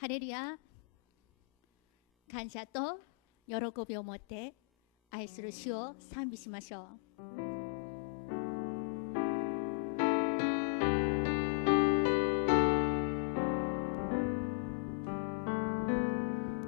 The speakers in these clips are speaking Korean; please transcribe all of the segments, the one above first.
ハレルヤ。感謝と喜びを持って愛する主を賛美しましょう。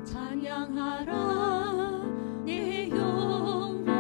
찬양하라 내 영혼아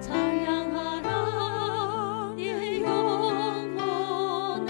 찬양하라 내 영혼아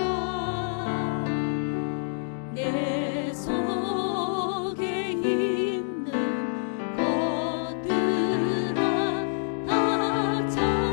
내 속에 있는 것들아 다 찬양하라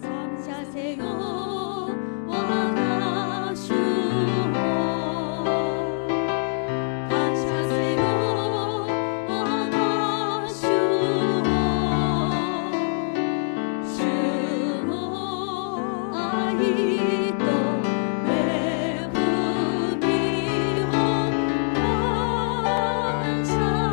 삼자세요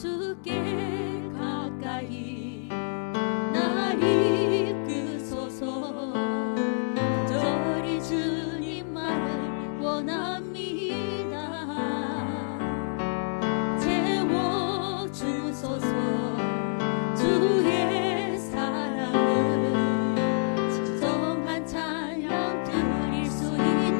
주께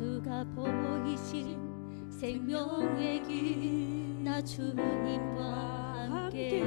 예수가 보이신 생명의 길 나 주님과 함께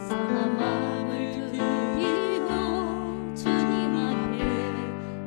상한 마음을 들이고 주님 앞에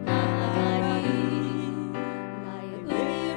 나아가리 나의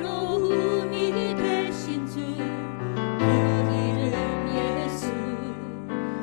의로움이 되신 주 그 이름 예수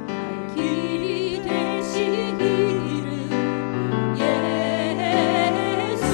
나의 길이 되신 이름 예수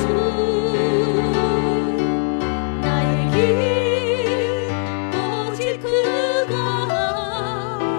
나의 길 오직 그가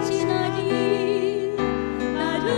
지나니 나를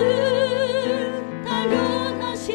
단련하신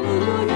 후에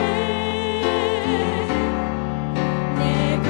내가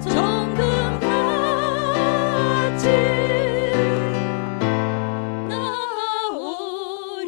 정금같이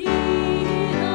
나오리라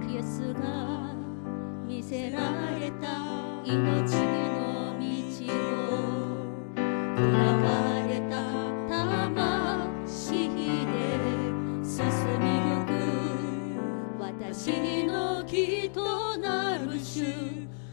그 예수가 미세라의 땅 이노치노 미치고 그라가의 땅 다마시히데 스스미구구 와타시の人なる主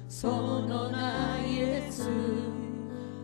その名イエス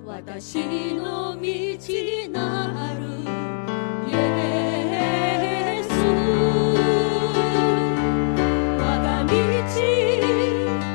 私の道なるイエス我が道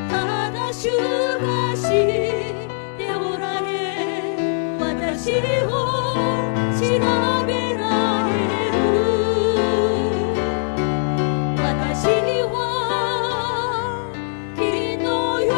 ただ主が知っておられ私を調べられる私は霧のよ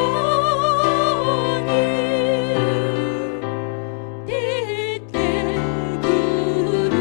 うに出てくる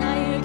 나의 길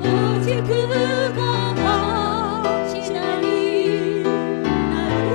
오직 그가 지나니 나를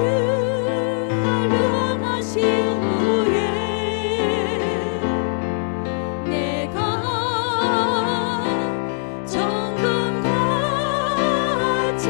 단련하신 후에 내가 정금같이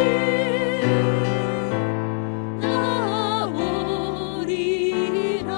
나오리라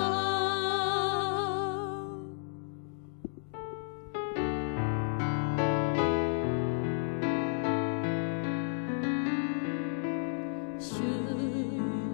主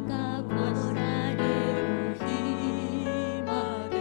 が来られる日まで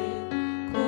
こ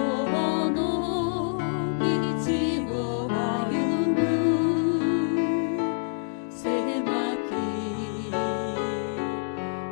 の道を歩む狭き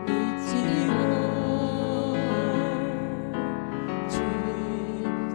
道を十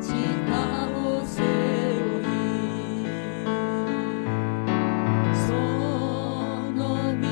字架を背負いその道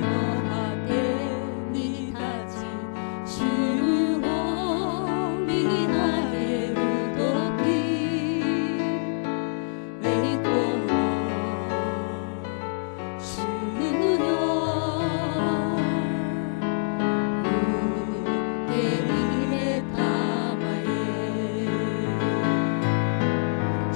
の果て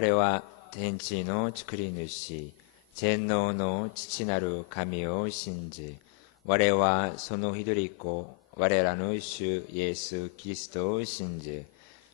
我は天地の作り主、全能の父なる神を信じ、我はその一人子、我らの主イエス・キリストを信じ、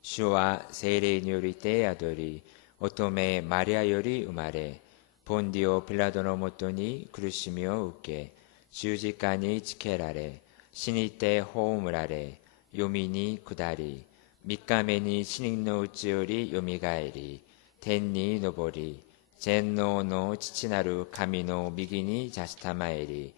主は聖霊によりて宿り、乙女マリアより生まれ、ポンディオ・ピラトのもとに苦しみを受け、十字架につけられ、死にて葬られ、読みに下り、三日目に死人のうちよりよみがえり、天に昇り、全能の父なる神の右に座したまえり、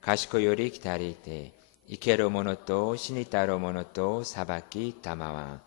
賢より来たりて、生ける者と死にたる者と裁きたまわ。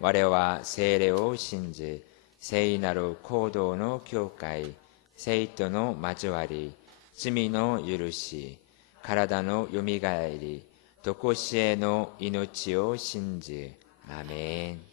我は聖霊を信じ、聖なる行動の教会、聖との交わり、罪の許し、体のよみがえり、とこしえの命を信じ。アメン。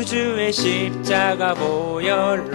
구주의 십자가 보혈로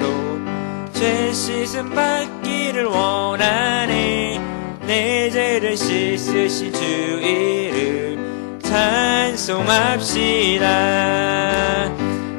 죄 씻음 받기를 원하네. 내 죄를 씻으신 주 이름 찬송합시다.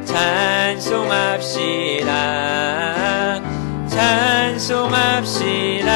찬송합시다. 찬송합시다.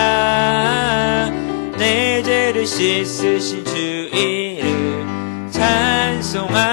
내 죄를 씻으신 주 이름 찬송합시다.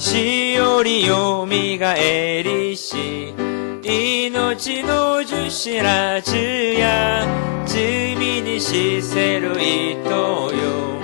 시오리 요미가 에리시命の주신 아즈야 주민이 시세로 이토요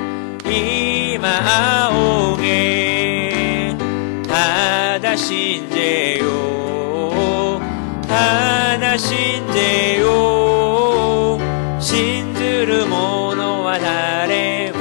이마 아오게 다다신제요 다다신제요 신주르 모노와 다레모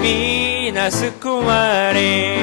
미나 스쿠와레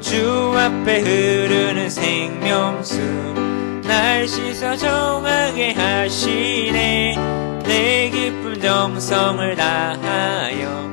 주 앞에 흐르는 생명수 날 씻어 정하게 하시네. 내 기쁨 정성을 다하여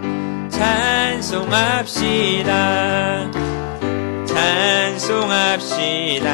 찬송합시다. 찬송합시다.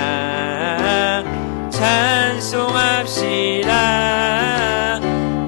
찬송합시다.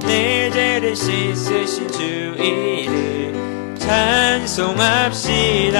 내 죄를 씻으신 주 이름 찬송합시다.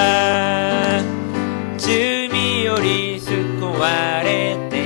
주미요리 스코와레테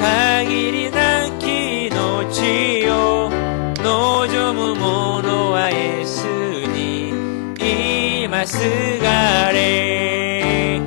限りなき命を望む者はイエスに今すがれ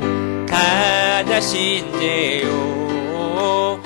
ただ信じよ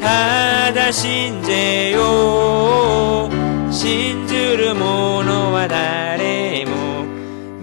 ただ信じよ信じる者は誰も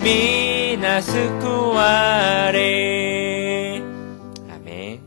皆救われ。아멘.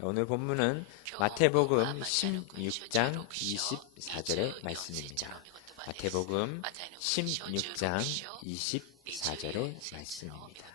오늘 본문은 마태복음 16장 24절의 말씀입니다. 마태복음 16장 24절의 말씀입니다.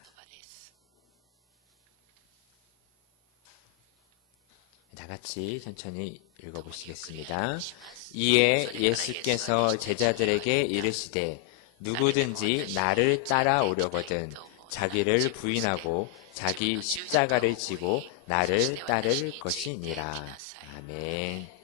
다 같이 천천히 읽어보시겠습니다. 이에 예수께서 제자들에게 이르시되 누구든지 나를 따라오려거든 자기를 부인하고 자기 십자가를 지고 나를 따를 것이니라. 아멘.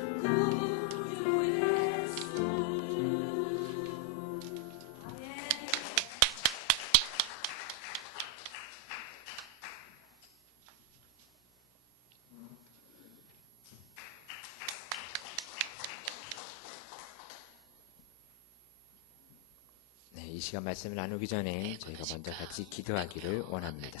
이 시간 말씀을 나누기 전에 저희가 먼저 같이 기도하기를 원합니다.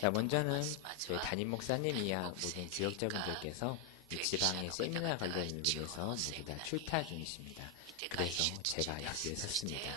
자, 먼저는 저희 담임 목사님이야 모든 교역자분들께서 이 지방의 세미나 관련을 위해서 모두 다 출타 중이십니다. 그래서 제가 여기에 섰습니다.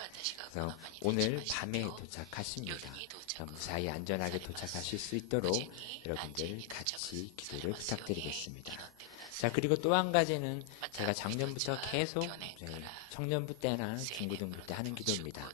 그래서 오늘 밤에 도착하십니다. 무사히 안전하게 도착하실 수 있도록 여러분들 같이 기도를 부탁드리겠습니다. 자, 그리고 또 한 가지는 제가 작년부터 계속 청년부 때나 중고등부 때 하는 기도입니다.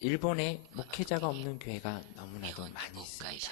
일본에 목회자가 없는 교회가 너무나도 많이 있습니다.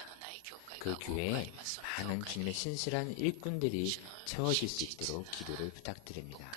그 교회에 많은 주님의 신실한 일꾼들이 채워질 수 있도록 기도를 부탁드립니다.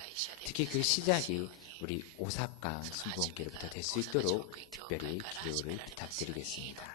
특히 그 시작이 우리 오사카 순복음교회로부터 될 수 있도록 특별히 기도를 부탁드리겠습니다.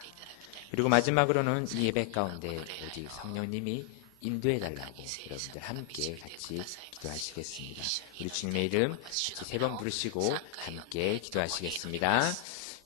그리고 마지막으로는 이 예배 가운데 오직 성령님이 인도해달라고 여러분들 함께 같이 기도하시겠습니다. 우리 주님의 이름 같이 3번 부르시고 함께 기도하시겠습니다.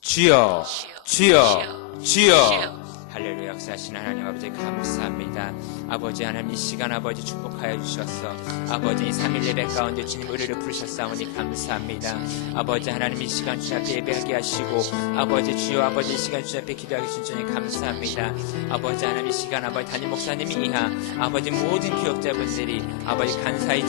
주여, 주여, 주여. 할렐루야. 역사하신 하나님 아버지 감사합니다. 아버지 하나님 이 시간 아버지 축복하여 주셨어. 아버지 이 3일 예배 가운데 주님 우리를 부르셨사오니 감사합니다. 아버지 하나님 이 시간 주 앞에 예배하게 하시고 아버지 주여 아버지 이 시간 주 앞에 기도하게 주신 주님 감사합니다. 아버지 하나님 이 시간 아버지 담임 목사님이 이하 아버지 모든 기억자분들이 아버지 간사이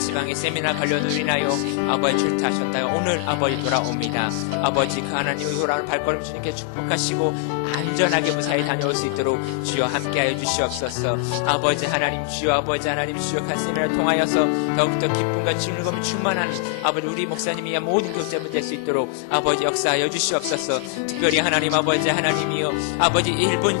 지방의 세미나 관련으로 인하여 아버지 출타하셨다가 오늘 아버지 돌아옵니다. 아버지 그 하나님의 돌아오는 발걸음 주님께 축복하시고 안전하게 무사히 다녀올 수 있도록 주여 함께하여 주시옵소서. 아버지 하나님 주여 아버지 하나님 주여 간 세미나를 통하여서 더욱더 기쁨과 즐거움이 충만한 아버지 우리 목사님이야 모든 교육자분 될 수 있도록 아버지 역사하여 주시옵소서. 특별히 하나님 아버지 하나님이여 아버지 일본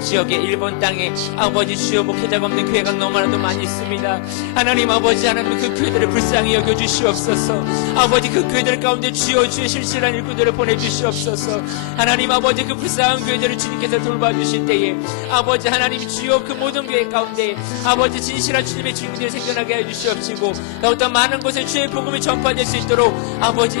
지역에 일본 땅에 아버지 주여 목회자가 없는 교회가 너무나도 많이 있습니다. 하나님 아버지 하나님 그 교회들을 불쌍히 여겨 주시옵소서. 아버지 그 교회들 가운데 주여 주의 실실한 일꾼들을 보내주시옵소서. 하나님 아버지 그 불쌍한 교회들을 주님께서 돌봐주실 때에 아버지 하나님 주여 그 모든 교회 가운데 아버지 진실한 주님의 증인들이 생겨나게 해주시옵시고 더욱더 많은 곳에 주의 복음이 전파될 수 있도록 아버지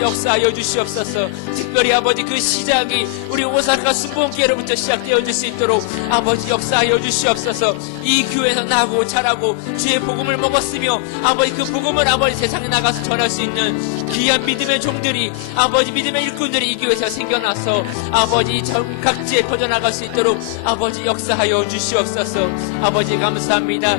역사하여 주시옵소서. 특별히 아버지 그 시작이 우리 오사카 순복음교회로부터 시작되어질 수 있도록 아버지 역사하여 주시옵소서. 이 교회에서 나고 자라고 주의 복음을 먹었으며 아버지 그 복음을 아버지 세상에 나가서 전할 수 있는 귀한 믿음의 종들이 아버지 믿음의 일꾼들이 이 교회에서 생겨나서 아버지 전 각지에 퍼져나갈 수 있도록 아버지 역사하여 주시옵소서. 아버지 감사합니다.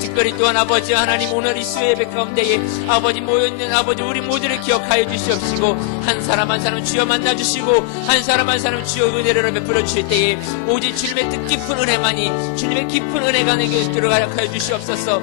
특별히 또한 아버지 하나님 오늘 이 수요 예배 가운데에 아버지 모여있는 아버지 우리 모두를 기억하여 주시옵시고 한 사람 한 사람 주여 만나주시고 한 사람 한 사람 주여 은혜를 베풀어 주실 때에 오직 주님의 뜻깊은 은혜만이 주님의 깊은 은혜가 내게 들어가게 하여 주시옵소서.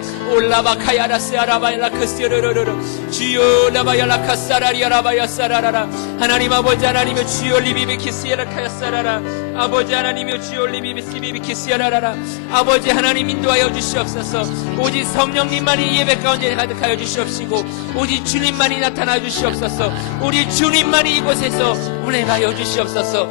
올라바카야라스야라바야라크스여르르르 주여 라바야라카사라리야라바야사라라라 하나님 아버지 하나님의 주여 리비비키스야라카야사라라 아버지 하나님의 주여 리비비키스야라라라 아버지 하나님 인도하여 주시옵소서. 오직 성령님만이 예배 가운데 가득하여 주시옵시고 오직 주님만이 나타나 주시옵소서. 우리 주님만이 이곳에서 운행하여 주시옵소서.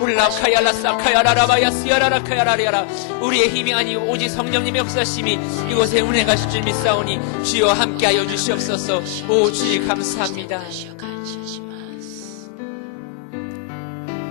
울라카야라사카야라라바야스야라라카야라리야라 우리의 힘이 아니오 오직 성령님의 역사심이 이곳에 운행하실 줄 믿사오니 주여 함께하여 주시옵소서. 오 주님 감사합니다.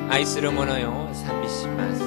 아이스를 모노요 산비시마스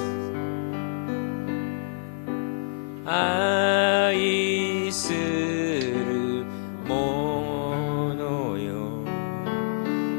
아이스를 모노요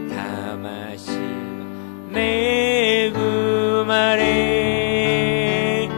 다마시 메구마레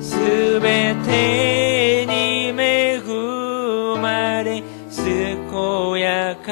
스베테 니 메구마레 스코야카니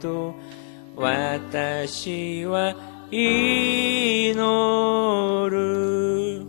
또 와타시와 이노르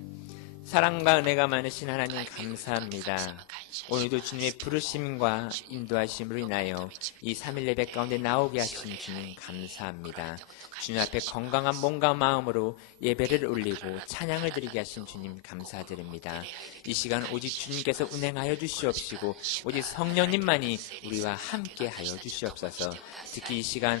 사랑과 은혜가 많으신 하나님 감사합니다. 오늘도 주님의 부르심과 인도하심으로 인하여 이 3일 예배 가운데 나오게 하신 주님 감사합니다. 주님 앞에 건강한 몸과 마음으로 예배를 올리고 찬양을 드리게 하신 주님 감사드립니다. 이 시간 오직 주님께서 운행하여 주시옵시고 오직 성령님만이 우리와 함께 하여 주시옵소서. 특히 이 시간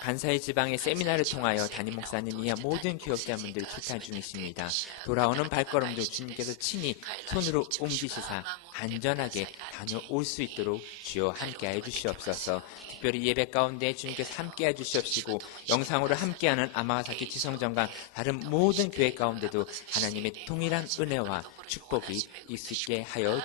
간사이 지방의 세미나를 통하여 담임 목사님 이하 모든 교역자분들 출탄 중이십니다. 돌아오는 발걸음도 주님께서 친히 손으로 옮기시사 안전하게 다녀올 수 있도록 주여 함께하여 주시옵소서. 특별히 예배 가운데 주님께서 함께해 주시옵시고 영상으로 함께하는 아마가사키 지성전과 다른 모든 교회 가운데도 하나님의 동일한 은혜와 축복이 있게 하여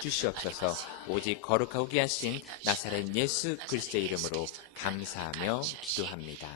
주시옵소서. 오직 거룩하고 귀하신 나사렛 예수 그리스도의 이름으로 감사하며 기도합니다.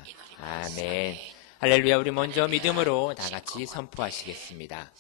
아멘. 할렐루야. 우리 먼저 믿음으로 다 같이 선포하시겠습니다.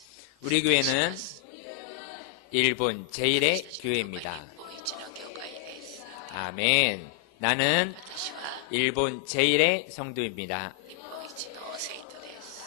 우리 교회는 일본 제1의 교회입니다. 아멘. 나는 일본 제1의 성도입니다.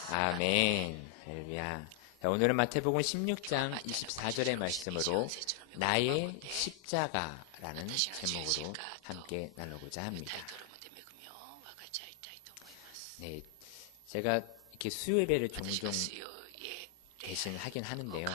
아멘. 할렐루야. 자, 오늘은 마태복음 16장 24절의 말씀으로 나의 십자가라는 제목으로 함께 나누고자 합니다. 네, 제가 이렇게 수요 예배를 종종 대신하긴 하는데요.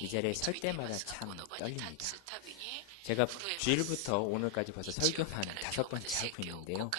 이 자리에 설 때마다 참 떨립니다. 제가 주일부터 오늘까지 벌써 설교만 5번째 하고 있는데요.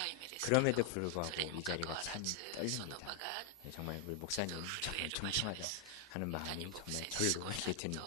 그럼에도 불구하고 이 자리가 참 떨립니다. 네, 정말 우리 목사님 정말 존경하다 하는 마음이 정말 절로 이렇게 드는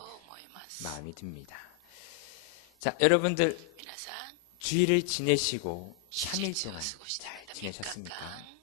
마음이 듭니다. 자, 여러분들 주일을 지내시고 3일 동안 잘 지내셨습니까?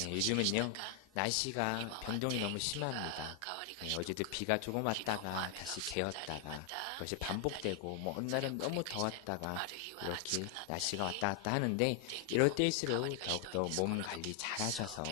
네, 요즘은요 날씨가 변동이 너무 심합니다. 네, 어제도 비가 조금 왔다가 다시 개었다가 그것이 반복되고 뭐 어느 날은 너무 더웠다가 이렇게 날씨가 왔다 갔다 하는데 이럴 때일수록 더욱더 몸 관리 잘 하셔서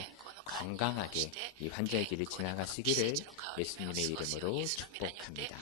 건강하게 이 환절기를 길을 지나가시기를 예수님의 이름으로 축복합니다.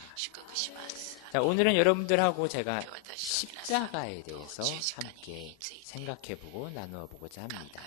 자, 오늘은 여러분들하고 제가 십자가에 대해서 함께 생각해보고 나누어보고자 합니다.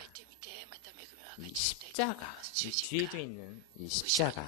이 십자가, 이 뒤에도 있는 이 십자가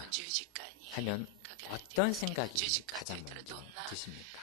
하면 어떤 생각이 가장 먼저 드십니까?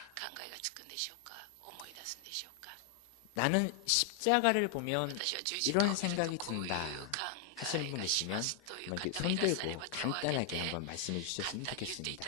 나는 십자가를 보면 이런 생각이 든다 하시는 분 계시면 이렇게 손들고 간단하게 한번 말씀해 주셨으면 좋겠습니다.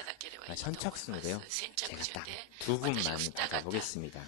선착순으로요, 제가 딱 2분만 받아보겠습니다.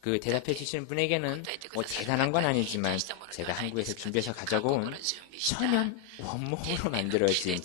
그 대답해 주시는 분에게는 뭐 대단한 건 아니지만 제가 한국에서 준비해서 가져온 천연 원목으로 만들어진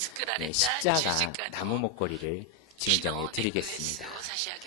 십자가 나무 목걸이를 증정해 드리겠습니다.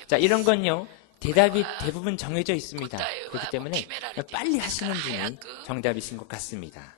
자, 이런 건요 대답이 대부분 정해져 있습니다. 그렇기 때문에 빨리 하시는 분이 정답이신 것 같습니다.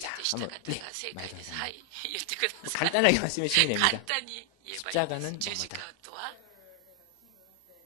자, 한번 말씀하세요. 간단하게 말씀해 주시면 됩니다. 십자가는 뭐다?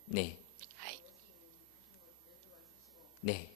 네. 네.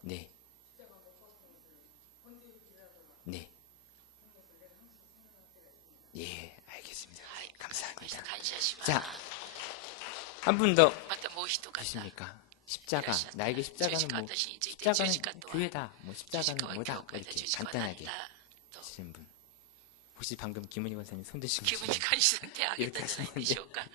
네. 네. 예, 알겠습니다. 감사합니다. 자, 한 분 더 계십니까? 십자가, 나에게 십자가는 뭐, 십자가는 교회다, 뭐 십자가는 뭐다, 이렇게 간단하게 하시는 분. 혹시 방금 김은희 권사님 손 드신 거 이렇게 하시는데,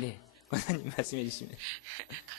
네, 권사님 말씀해 주시면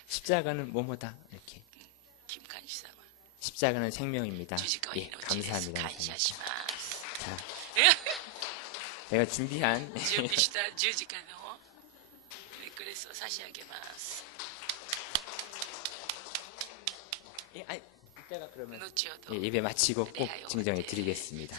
십자가는 뭐뭐다 이렇게. 십자가는 생명입니다. 예, 감사합니다. 권사님. 자, 제가 준비한 예, 아니, 이따가 그러면 예배 마치고 꼭 증정해 드리겠습니다.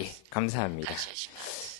예, 감사합니다.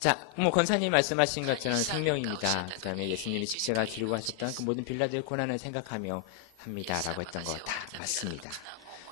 자, 뭐 권사님 말씀하신 것처럼 생명입니다. 그 다음에 예수님이 십자가 지르고 하셨던 그 모든 빌라들의 고난을 생각하며 합니다라고 했던 거 다 맞습니다.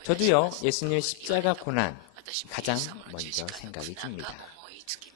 저도요, 예수님의 십자가 고난 가장 먼저 생각이 듭니다.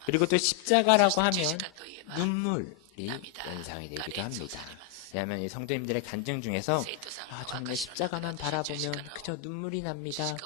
그리고 또 십자가라고 하면 눈물이 연상이 되기도 합니다. 왜냐하면 이 성도님들의 간증 중에서 정말 십자가만 바라보면 그저 눈물이 납니다.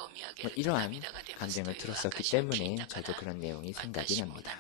뭐 이러한 간증을 들었었기 때문에 저도 그런 내용이 생각이 납니다.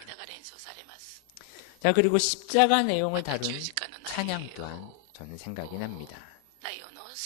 자, 그리고 십자가 내용을 다룬 찬양 또한 저는 생각이 납니다.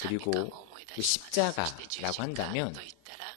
그리고 그 십자가라고 한다면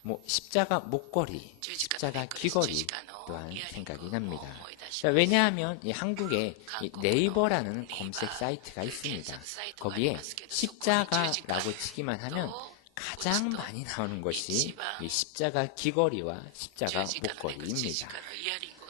뭐 십자가 목걸이, 십자가 귀걸이 또한 생각이 납니다. 자, 왜냐하면 이 한국에 이 네이버라는 검색 사이트가 있습니다. 거기에 십자가라고 치기만 하면 가장 많이 나오는 것이 이 십자가 귀걸이와 십자가 목걸이입니다.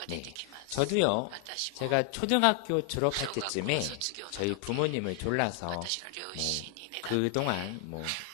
네, 저도요, 제가 초등학교 졸업할 때쯤에 저희 부모님을 졸라서 그동안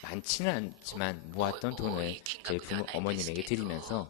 많지는 않지만 모았던 돈을 저희 어머님에게 드리면서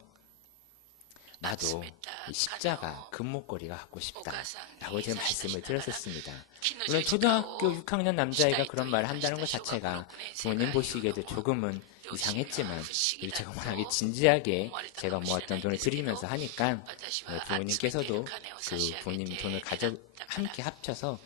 나도 이 십자가 금목걸이가 갖고 싶다라고 제가 말씀을 드렸었습니다. 물론 초등학교 6학년 남자애가 그런 말을 한다는 것 자체가 부모님 보시기에도 조금은 이상했지만 제가 워낙에 진지하게 제가 모았던 돈을 드리면서 하니까 부모님께서도 그 부모님 돈을 함께 합쳐서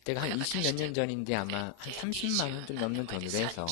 이때가 한 20몇 년 전인데 아마 한 30만 원 좀 넘는 돈으로 해서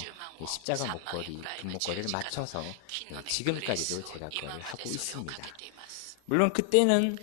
십자가 목걸이, 금목걸이를 맞춰서 지금까지도 제가 그걸 하고 있습니다. 물론 그때는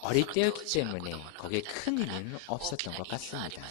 어릴 때였기 때문에 거기에 큰 의미는 없었던 것 같습니다.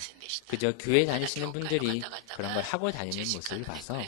그저 교회 다니시는 분들이 그런 걸 하고 다니는 모습을 봐서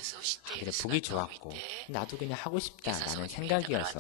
그냥 보기 좋았고 나도 그냥 하고 싶다라는 생각이어서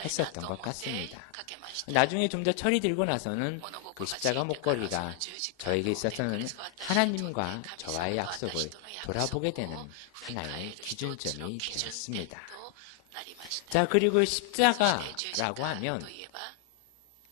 했었던 것 같습니다. 나중에 좀 더 철이 들고 나서는 그 십자가 목걸이가 저에게 있어서는 하나님과 저와의 약속을 돌아보게 되는 하나의 기준점이 되었습니다. 자, 그리고 십자가라고 하면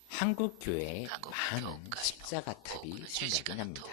한국 교회에 많은 십자가 탑이 생각이 납니다.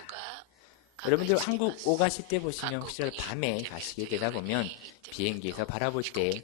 여러분들 한국 오가실 때 보시면 혹시 밤에 가시게 되다 보면 비행기에서 바라볼 때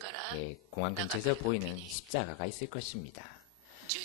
공항 근처에서 보이는 십자가가 있을 것입니다.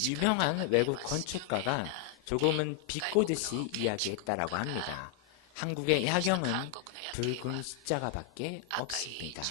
유명한 외국 건축가가 조금은 비꼬듯이 이야기했다라고 합니다. 한국의 야경은 붉은 십자가밖에 없습니다.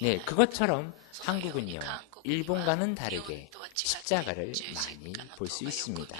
네, 그것처럼 한국은요, 일본과는 다르게 십자가를 많이 볼 수 있습니다.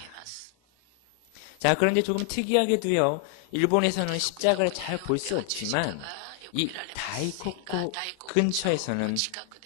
자, 그런데 조금 특이하게도요, 일본에서는 십자가를 잘 볼 수 없지만 이 다이코쿠 근처에서는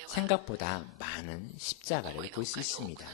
생각보다 많은 십자가를 볼 수 있습니다.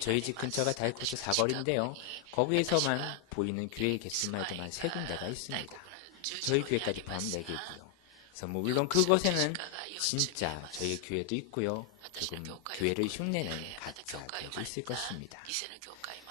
저희 집 근처가 다이코쿠 사거리인데요, 거기에서만 보이는 교회 개수만 해도 한 3군데가 있습니다. 저희 교회까지 포함 4개고요. 그래서 물론 그곳에는 진짜 저희 교회도 있고요, 조금 교회를 흉내낸 가짜 교회도 있을 것입니다.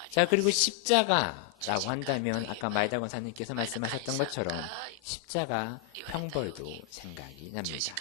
자, 그리고 십자가라고 한다면 아까 마에다 권사님께서 말씀하셨던 것처럼 십자가 형벌도 생각이 납니다.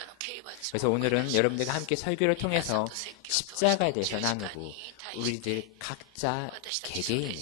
그래서 오늘은 여러분들과 함께 설교를 통해서 십자가에 대해서 나누고 우리들 각자 개개인의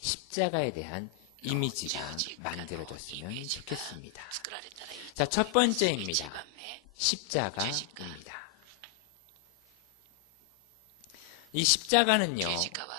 십자가에 대한 이미지가 만들어졌으면 좋겠습니다. 자, 첫 번째입니다. 십자가입니다. 이 십자가는요,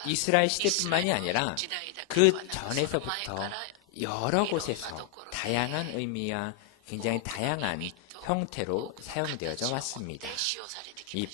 이스라엘 시대뿐만이 아니라 그 전에서부터 여러 곳에서 다양한 의미와 굉장히 다양한 형태로 사용되어져 왔습니다. 이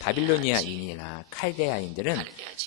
바빌로니아인이나 칼데아인들은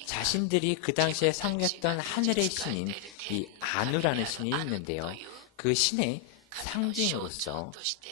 자신들이 그 당시에 섬겼던 하늘의 신인 이 아누라는 신이 있는데요, 그 신의 상징으로서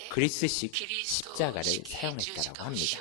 그리스식 십자가를 사용했다고 합니다.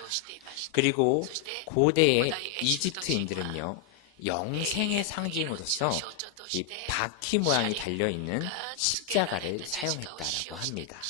그리고 고대의 이집트인들은요, 영생의 상징으로서 이 바퀴 모양이 달려있는 십자가를 사용했다고 합니다.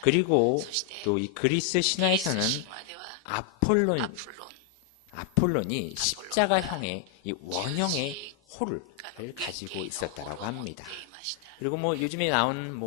그리고 또 이 그리스 신화에서는 아폴론이 십자가형의 이 원형의 홀을 가지고 있었다고 합니다. 그리고 요즘에 나온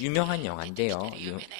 유명한 영화인데요,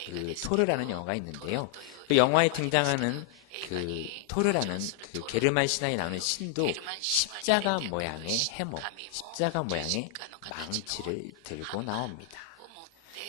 그 토르라는 영화가 있는데요, 그 영화에 등장하는 그 토르라는 그 게르만 신화에 나오는 신도 십자가 모양의 해머, 십자가 모양의 망치를 들고 나옵니다.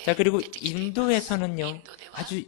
자, 그리고 인도에서는요, 아주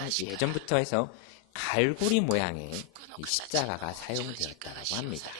예전부터 해서 갈고리 모양의 이 십자가가 사용되었다고 합니다.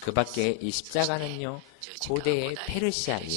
그 밖에 이 십자가는요, 고대의 페르시아인,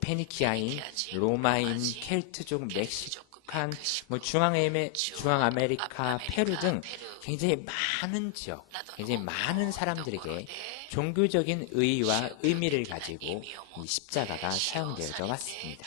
페니키아인, 로마인, 켈트족, 멕시칸, 중앙아메리카, 페루 등 굉장히 많은 지역, 굉장히 많은 사람들에게 종교적인 의의와 의미를 가지고 이 십자가가 사용되어져 왔습니다.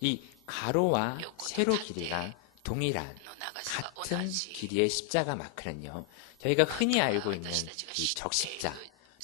이 가로와 세로 길이가 동일한 같은 길이의 십자가 마크는요, 저희가 흔히 알고 있는 이 적십자,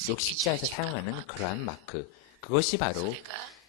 녹십자에서 사용하는 그러한 마크, 그것이 바로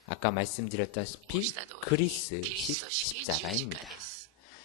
아까 말씀드렸다시피 그리스식 십자가입니다.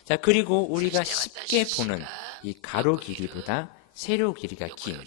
자, 그리고 우리가 쉽게 보는 이 가로 길이보다 세로 길이가 긴 이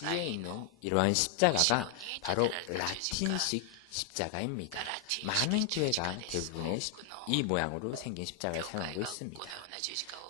뒤에 있는 이러한 십자가가 바로 라틴식 십자가입니다. 많은 교회가 대부분의 이 모양으로 생긴 십자가를 사용하고 있습니다.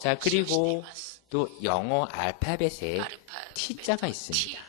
자, 그리고 또 영어 알파벳에 T자가 있습니다.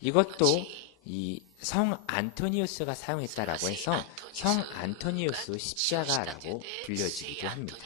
이것도 이 성 안토니우스가 사용했다라고 해서 성 안토니우스 십자가라고 불려지기도 합니다.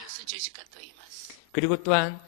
그리고 또한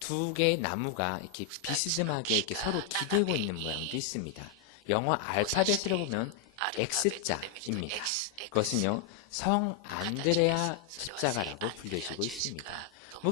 두 개의 나무가 이렇게 비스듬하게 이렇게 서로 기대고 있는 모양도 있습니다. 영어 알파벳으로 보면 X자입니다. 그것은요, 성 안드레아 십자가라고 불려지고 있습니다.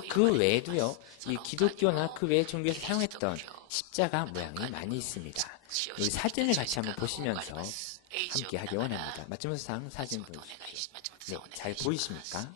그 외에도요, 이 기독교나 그 외의 종교에서 사용했던 십자가 모양이 많이 있습니다. 이 사진을 같이 한번 보시면서 함께 하기 원합니다. 마츠모토상 사진 보여주십시오. 네, 잘 보이십니까?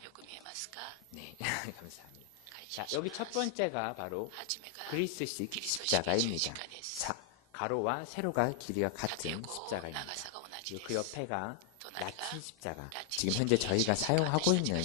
네, 감사합니다. 자, 여기 첫 번째가 바로 그리스식 십자가입니다. 가로와 세로가 길이가 같은 십자가입니다. 그리고 그 옆에가 라틴 십자가, 지금 현재 저희가 사용하고 있는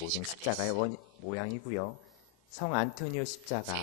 모든 십자가의 모양이고요. 성 안토니오 십자가,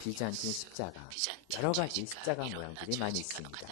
비잔틴 십자가, 여러 가지 십자가 모양들이 많이 있습니다.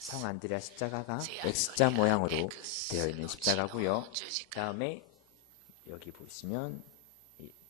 성 안드레아 십자가가 X자 모양으로 되어 있는 십자가고요. 다음에 여기 보시면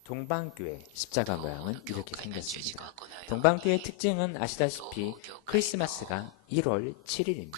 동방교회 십자가 모양은 이렇게 생겼습니다. 동방교회의 특징은 아시다시피 크리스마스가 1월 7일입니다.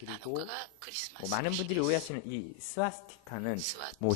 그리고 많은 분들이 오해하시는 이 스와스티카는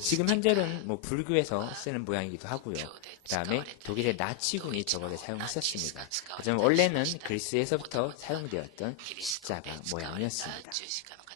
지금 현재는 불교에서 쓰는 모양이기도 하고요. 그 다음에 독일의 나치군이 저거를 사용했었습니다. 하지만 원래는 그리스에서부터 사용되었던 십자가 모양이었습니다.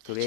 왜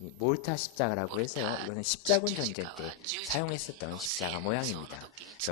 이 몰타 십자가라고 해서요. 이거는 십자군 전쟁 때 사용했었던 십자가 모양입니다.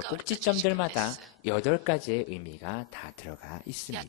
꼭지점들마다 8가지의 의미가 다 들어가 있습니다.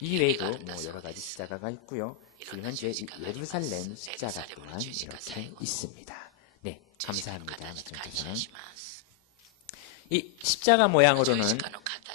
이외에도 여러 가지 십자가가 있고요. 지금 현재 이 예루살렘 십자가 또한 이렇게 있습니다. 네, 감사합니다. 이 십자가 모양으로는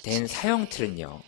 된 사형틀은요.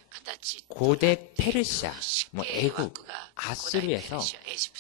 고대 페르시아, 애국, 아수르에서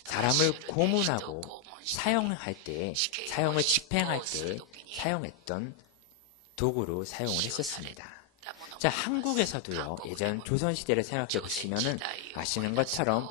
사람을 고문하고 사형할 때, 사형을 집행할 때 사용했던 도구로 사용을 했었습니다. 자, 한국에서도요, 예전 조선시대를 생각해 보시면은 아시는 것처럼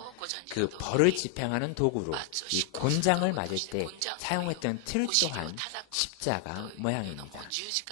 그 벌을 집행하는 도구로 이 곤장을 맞을 때 사용했던 틀 또한 십자가 모양입니다.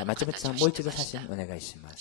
마지막으로 모이트도 사신 은혜가 있습니다.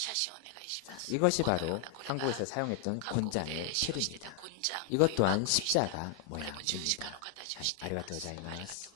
이것이 바로 한국에서 사용했던 곤장의 틀입니다. 이것 또한 십자가 모양입니다. 아리가토 고자이마스.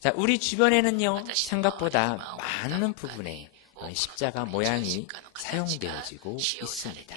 자, 우리 주변에는요, 생각보다 많은 부분에 십자가 모양이 사용되어지고 있습니다.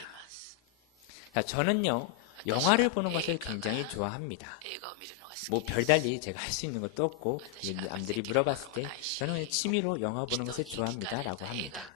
자, 저는요, 영화를 보는 것을 굉장히 좋아합니다. 별달리 제가 할 수 있는 것도 없고, 남들이 물어봤을 때 저는 취미로 영화 보는 것을 좋아합니다 라고 합니다.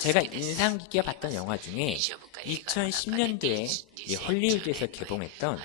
제가 인상 깊게 봤던 영화 중에 2010년도에 헐리우드에서 개봉했던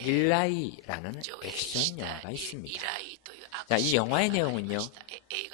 밀라이라는 액션 영화가 있습니다. 자, 이 영화의 내용은요,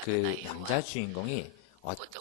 그 남자 주인공이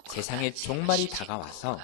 세상에 종말이 다가와서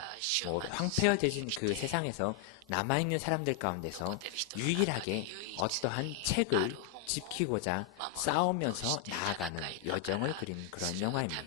황폐화되진 그 세상에서 남아있는 사람들 가운데서 유일하게 어떠한 책을 지키고자 싸우면서 나아가는 여정을 그린 그런 영화입니다.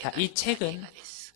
자, 이 책은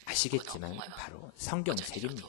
아시겠지만 바로 성경책입니다.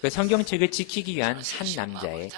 그 성경책을 지키기 위한 한 남자의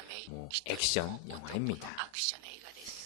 액션 영화입니다.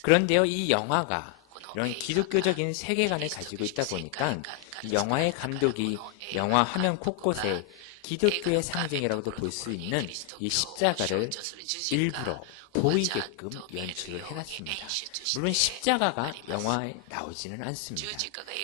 그런데요, 이 영화가 이런 기독교적인 세계관을 가지고 있다 보니까 이 영화의 감독이 영화 화면 곳곳에 기독교의 상징이라고도 볼 수 있는 이 십자가를 일부러 보이게끔 연출을 해놨습니다. 물론 십자가가 영화에 나오지는 않습니다.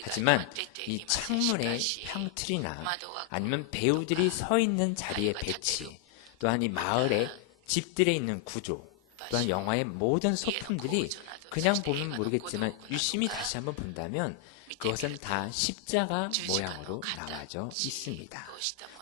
하지만 이 창문의 형틀이나 아니면 배우들이 서 있는 자리의 배치, 또한 이 마을의 집들에 있는 구조, 또한 영화의 모든 소품들이 그냥 보면 모르겠지만 유심히 다시 한번 본다면 그것은 다 십자가 모양으로 나와져 있습니다.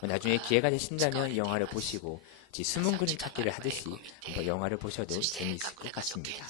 나중에 기회가 되신다면 영화를 보시고 숨은 그림 찾기를 하듯이 영화를 보셔도 재미있을 것 같습니다.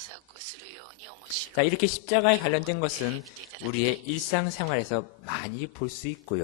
자, 이렇게 십자가에 관련된 것은 우리의 일상생활에서 많이 볼 수 있고요.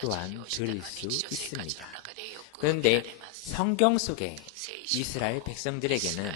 또한 들을 수 있습니다. 그런데 성경 속에 이스라엘 백성들에게는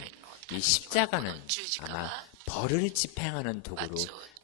이 십자가는 아마 벌을 집행하는 도구로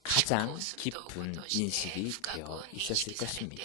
가장 깊은 인식이 되어 있었을 것입니다.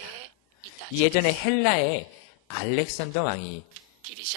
예전에 헬라의 알렉산더 왕이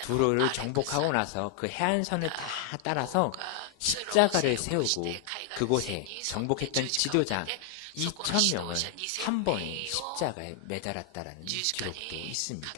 두로를 정복하고 나서 그 해안선을 다 따라서 십자가를 세우고 그곳에 정복했던 지도자 2,000명을 한 번에 십자가에 매달았다라는 기록도 있습니다.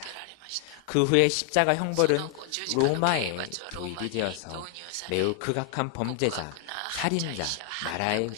그 후에 십자가 형벌은 로마에 도입이 되어서 매우 극악한 범죄자, 살인자, 나라에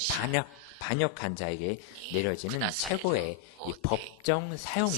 반역한 자에게 내려지는 최고의 이 법정 사용이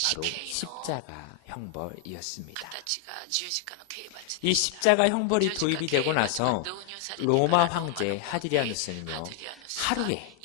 바로 십자가 형벌이었습니다. 이 십자가 형벌이 도입이 되고 나서 로마 황제 하드리아누스는요, 하루에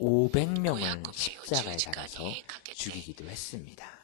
500명을 십자가에 달아서 죽이기도 했습니다.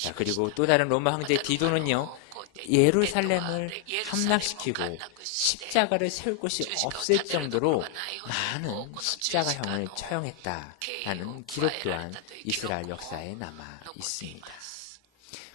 자, 그리고 또 다른 로마 황제 디도는요, 예루살렘을 함락시키고 십자가를 세울 곳이 없을 정도로 많은 십자가형을 처형했다라는 기록 또한 이스라엘 역사에 남아 있습니다.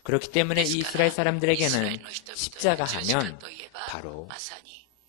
그렇기 때문에 이 이스라엘 사람들에게는 십자가 하면 바로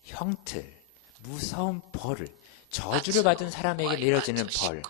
형틀, 무서운 벌을, 저주를 받은 사람에게 내려지는 벌,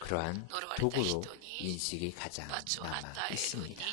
그러한 도구로 인식이 가장 남아 있습니다.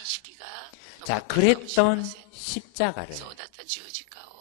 자, 그랬던 십자가를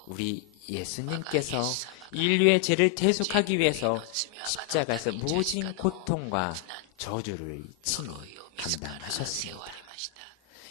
우리 예수님께서 인류의 죄를 대속하기 위해서 십자가에서 모진 고통과 저주를 친히 감당하셨습니다.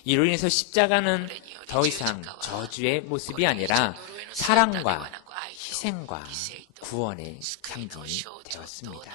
이로 인해서 십자가는 더 이상 저주의 모습이 아니라 사랑과 희생과 구원의 상징이 되었습니다.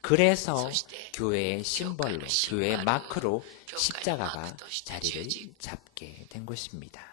그래서 교회의 심벌로, 교회의 마크로 십자가가 자리를 잡게 된 것입니다.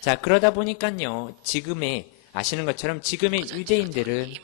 자, 그러다 보니까요, 아시는 것처럼 지금의 유대인들은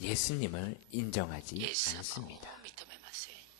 예수님을 인정하지 않습니다.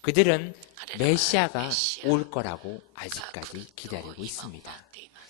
그들은 메시아가 올 거라고 아직까지 기다리고 있습니다.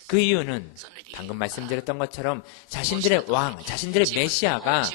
그 이유는 방금 말씀드렸던 것처럼 자신들의 왕, 자신들의 메시아가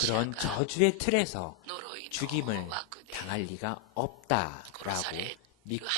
그런 저주의 틀에서 죽임을 당할 리가 없다라고 믿고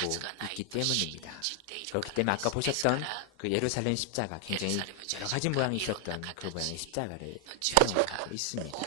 있기 때문입니다. 그렇기 때문에 아까 보셨던 그 예루살렘 십자가, 굉장히 여러 가지 모양이 있었던 그 모양의 십자가를 사용하고 있습니다.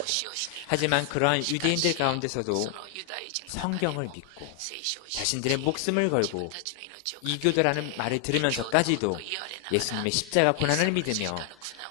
하지만 그러한 유대인들 가운데서도 성경을 믿고 자신들의 목숨을 걸고 이교도라는 말을 들으면서까지도 예수님의 십자가 고난을 믿으며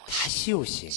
다시 오실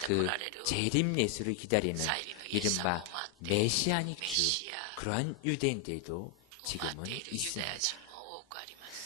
그 재림 예수를 기다리는 이른바 메시아닉 주, 그러한 유대인들도 지금은 있습니다.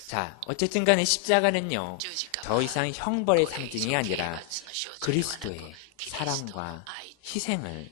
자, 어쨌든 간에 십자가는요, 더 이상 형벌의 상징이 아니라 그리스도의 사랑과 희생을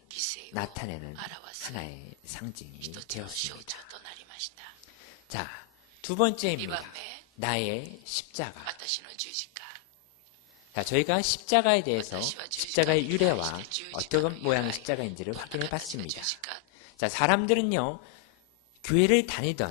나타내는 하나의 상징이 되었습니다. 자, 두 번째입니다. 나의 십자가. 자, 저희가 십자가에 대해서 십자가의 유래와 어떤 모양의 십자가인지를 확인해 봤습니다. 자, 사람들은요, 교회를 다니지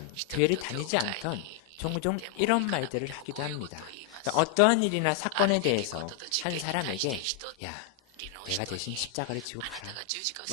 않던 종종 이런 말들을 하기도 합니다. 자, 어떠한 일이나 사건에 대해서 한 사람에게 야, 내가 대신 십자가를 지고 가라,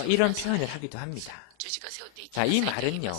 이런 표현을 하기도 합니다. 자, 이 말은요,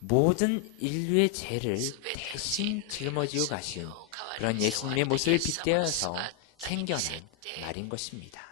모든 인류의 죄를 대신 짊어지고 가신 그런 예수님의 모습을 빗대어서 생겨난 말인 것입니다.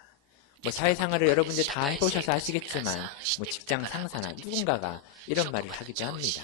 사회생활을 여러분들 다 해보셔서 아시겠지만 직장 상사나 누군가가 이런 말을 하기도 합니다.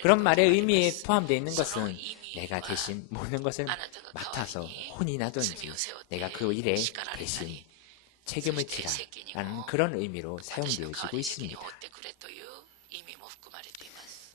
그런 말의 의미에 포함되어 있는 것은 내가 대신 모든 것을 맡아서 혼이 나든지 내가 그 일에 대신 책임을 지라 라는 그런 의미로 사용되어지고 있습니다.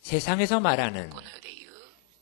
세상에서 말하는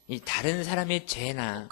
이 다른 사람의 죄나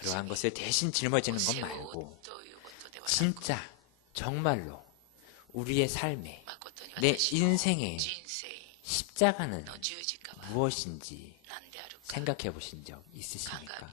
그러한 것을 대신 짊어지는 것 말고 진짜 정말로 우리의 삶에, 내 인생에 십자가는 무엇인지 생각해 보신 적 있으십니까?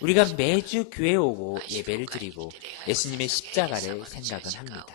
우리가 매주 교회에 오고 예배를 드리고 예수님의 십자가를 생각은 합니다.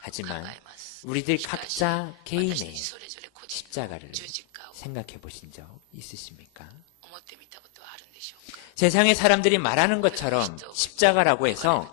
하지만 우리들 각자 개인의 십자가를 생각해 보신 적 있으십니까? 세상의 사람들이 말하는 것처럼 십자가라고 해서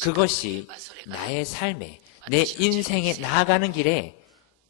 그것이 나의 삶에, 내 인생에 나아가는 길에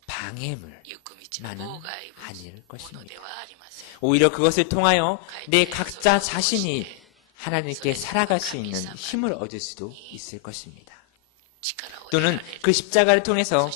방해물만은 아닐 것입니다. 오히려 그것을 통하여 내 각자 자신이 하나님께 살아갈 수 있는 힘을 얻을 수도 있을 것입니다. 또는 그 십자가를 통해서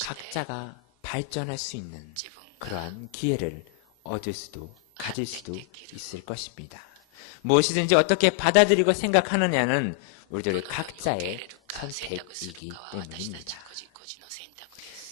각자가 발전할 수 있는 그러한 기회를 가질 수도 있을 것입니다. 무엇이든지 어떻게 받아들이고 생각하느냐는 우리들 각자의 선택이기 때문입니다.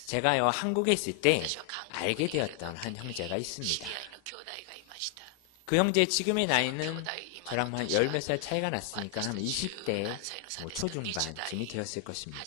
제가요, 한국에 있을 때 알게 되었던 한 형제가 있습니다. 그 형제의 지금의 나이는 저랑 한 열 몇 살 차이가 났으니까 한 20대 초중반쯤이 되었을 것입니다.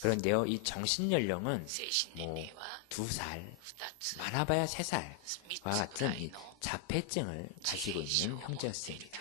그런데요, 이 정신연령은 2살, 많아봐야 3살과 같은 이 자폐증을 가지고 있는 형제였습니다.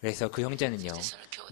그래서 그 형제는요,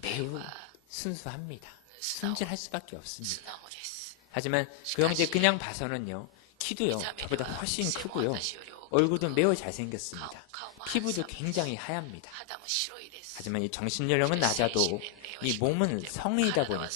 매우 순수합니다. 순진할 수밖에 없습니다. 하지만 그 형제 그냥 봐서는요, 키도요, 저보다 훨씬 크고요, 얼굴도 매우 잘생겼습니다. 피부도 굉장히 하얗니다. 하지만 이 정신연령은 낮아도 이 몸은 성인이다 보니까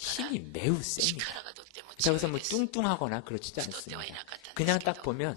힘이 매우 셉니다. 그렇다고 해서 뭐 뚱뚱하거나 그렇지도 않습니다. 그냥 딱 보면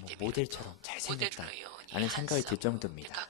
뭐 모델처럼 잘생겼다 라는 생각이 들 정도입니다.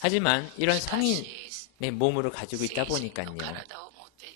하지만 이런 성인의 몸으로 가지고 있다 보니까요,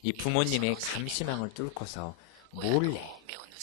이 부모님의 감시망을 뚫고서 몰래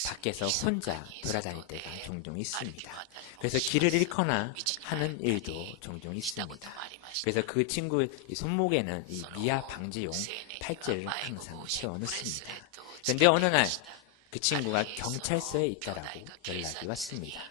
밖에서 혼자 돌아다닐 때가 종종 있습니다. 그래서 길을 잃거나 하는 일도 종종 있습니다. 그래서 그 친구 손목에는 이 미아 방지용 팔찌를 항상 채워 넣습니다. 그런데 어느 날 그 친구가 경찰서에 있다라고 연락이 왔습니다.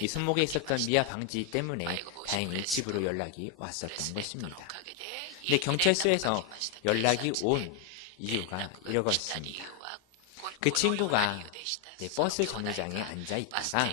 이 손목에 있었던 미아 방지 때문에 다행히 집으로 연락이 왔었던 것입니다. 근데 경찰서에서 연락이 온 이유가 이러했습니다. 그 친구가 버스 정류장에 앉아 있다가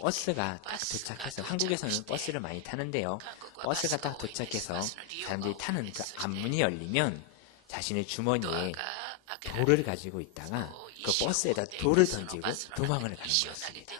버스가 딱 도착해서, 한국에서는 버스를 많이 타는데요, 버스가 딱 도착해서 사람들이 타는 그 앞문이 열리면 자신의 주머니에 돌을 가지고 있다가 그 버스에다 돌을 던지고 도망을 가는 거였습니다.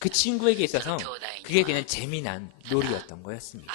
그 친구에게 있어서 그게 그냥 재미난 놀이였던 거였습니다.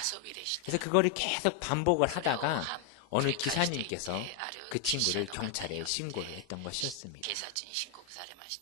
그래서 그거를 계속 반복을 하다가 어느 기사님께서 그 친구를 경찰에 신고를 했던 것이었습니다.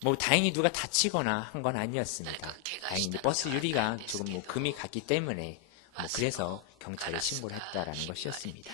뭐 다행히 누가 다치거나 한 건 아니었습니다. 다행히 버스 유리가 조금 뭐 금이 갔기 때문에 뭐 그래서 경찰에 신고를 했다라는 것이었습니다.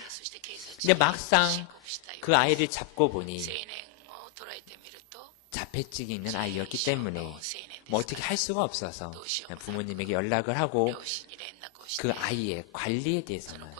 근데 막상 그 아이를 잡고 보니 자폐증이 있는 아이였기 때문에 뭐 어떻게 할 수가 없어서 그냥 부모님에게 연락을 하고 그 아이의 관리에 대해서만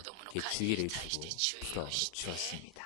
주의를 주고 풀어주었습니다.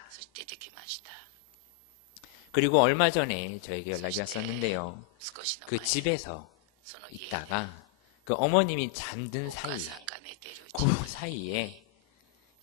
그리고 얼마 전에 저에게 연락이 왔었는데요, 그 집에서 있다가 그 어머님이 잠든 그 사이에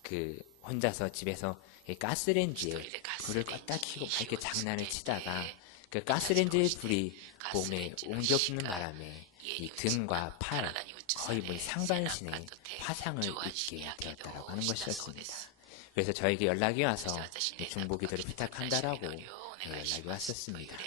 그 혼자서 집에서 가스레인지에 불을 껐다 켜고 이렇게 장난을 치다가 그 가스레인지의 불이 몸에 옮겨 붙는 바람에 이 등과 팔, 거의 뭐 상반신에 화상을 입게 되었다라고 하는 것이었습니다. 그래서 저에게 연락이 와서 중보기도를 부탁한다라고 연락이 왔었습니다.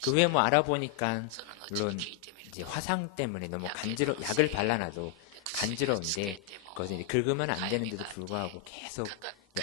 그 후에 뭐 알아보니까 물론 이제 화상 때문에 너무 약을 발라놔도 간지러운데 그것을 이제 긁으면 안 되는데도 불구하고 계속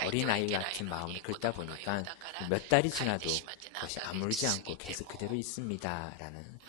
어린아이 같은 마음을 긁다 보니까 몇 달이 지나도 그것이 아물지 않고 계속 그대로 있습니다 라는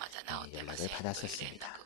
연락을 받았었습니다.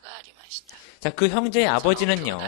자, 그 형제의 아버지는요,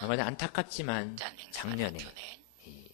아마 안타깝지만 작년에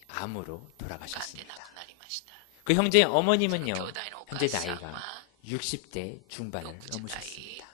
암으로 돌아가셨습니다. 그 형제의 어머님은요, 현재 나이가 60대 중반을 넘으셨습니다.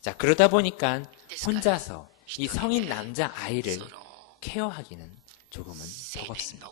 자, 그러다 보니까 혼자서 이 성인 남자 아이를 케어하기는 조금은 버겁습니다.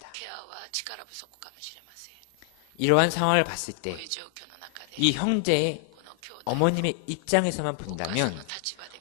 이러한 상황을 봤을 때 이 형제의 어머님의 입장에서만 본다면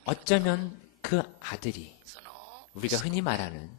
어쩌면 그 아들이 우리가 흔히 말하는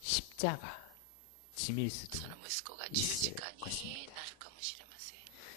십자가 짐일 수도 있을 것입니다.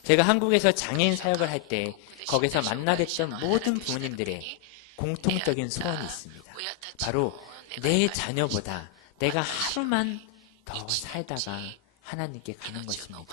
제가 한국에서 장애인 사역을 할 때 거기서 만나뵀던 모든 부모님들의 공통적인 소원이 있습니다. 바로 내 자녀보다 내가 하루만 더 살다가 하나님께 가는 것입니다.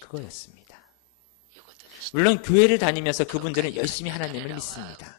그거였습니다. 물론 교회를 다니면서 그분들은 열심히 하나님을 믿습니다.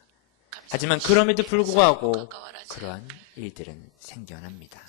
하지만 그럼에도 불구하고 그러한 일들은 생겨납니다.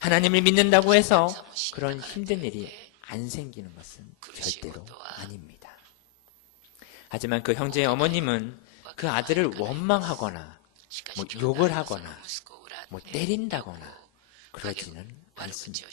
하나님을 믿는다고 해서 그런 힘든 일이 안 생기는 것은 절대로 아닙니다. 하지만 그 형제의 어머님은 그 아들을 원망하거나 뭐 욕을 하거나 뭐 때린다거나 그러지는 않습니다.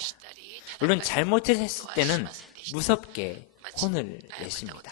물론 잘못했을 때는 무섭게 혼을 내십니다.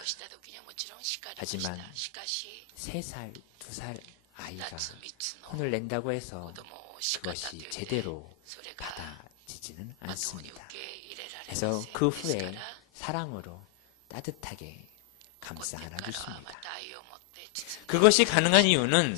하지만 3살, 2살 아이가 혼을 낸다고 해서 그것이 제대로 받아지지는 않습니다. 그래서 그 후에 사랑으로 따뜻하게 감싸 안아주십니다. 그것이 가능한 이유는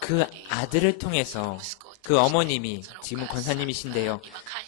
그 아들을 통해서 그 어머님이 지금은 권사님이신데요,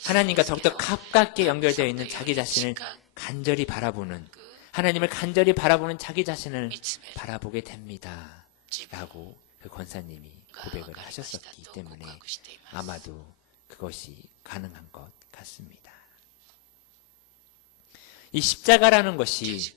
하나님과 더욱더 가깝게 연결되어 있는 자기 자신을 간절히 바라보는, 하나님을 간절히 바라보는 자기 자신을 바라보게 됩니다 라고 그 권사님이 고백을 하셨었기 때문에 아마도 그것이 가능한 것 같습니다. 이 십자가라는 것이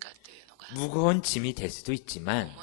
무거운 짐이 될 수도 있지만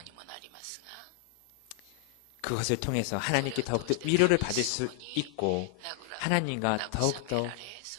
그것을 통해서 하나님께 더욱더 위로를 받을 수 있고 하나님과 더욱더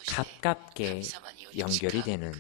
가깝게 연결이 되는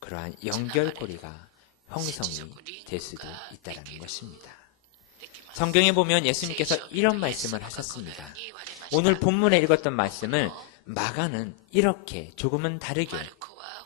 그러한 연결고리가 형성이 될 수도 있다는 것입니다. 성경에 보면 예수님께서 이런 말씀을 하셨습니다. 오늘 본문에 읽었던 말씀을 마가는 이렇게 조금은 다르게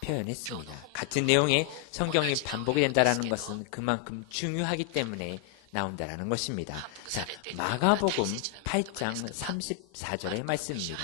표현했습니다. 같은 내용의 성경이 반복이 된다는 것은 그만큼 중요하기 때문에 나온다는 것입니다. 자, 마가복음 8장 34절의 말씀입니다.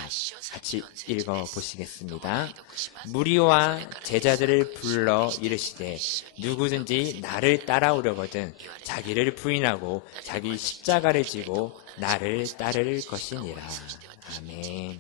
같이 읽어보시겠습니다. 무리와 제자들을 불러 이르시되 누구든지 나를 따라오려거든 자기를 부인하고 자기 십자가를 지고 나를 따를 것이니라. 아멘.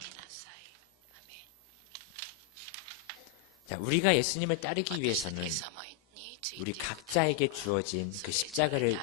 자, 우리가 예수님을 따르기 위해서는 우리 각자에게 주어진 그 십자가를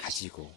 가지고,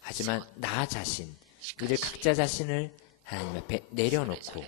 하지만 나 자신, 우리 각자 자신을 하나님 앞에 내려놓고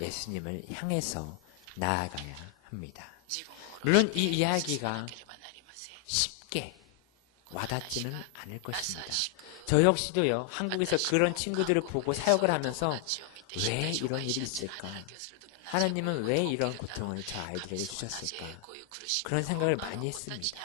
예수님을 향해서 나아가야 합니다. 물론 이 이야기가 쉽게 와닿지는 않을 것입니다. 저 역시도요, 한국에서 그런 친구들을 보고 사역을 하면서 왜 이런 일이 있을까? 하나님은 왜 이런 고통을 저 아이들에게 주셨을까? 그런 생각을 많이 했습니다.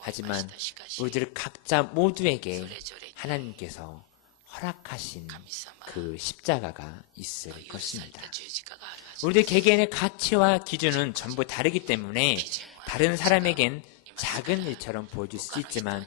하지만 우리들 각자 모두에게 하나님께서 허락하신 그 십자가가 있을 것입니다. 우리들 개개인의 가치와 기준은 전부 다르기 때문에 다른 사람에겐 작은 일처럼 보여줄 수 있지만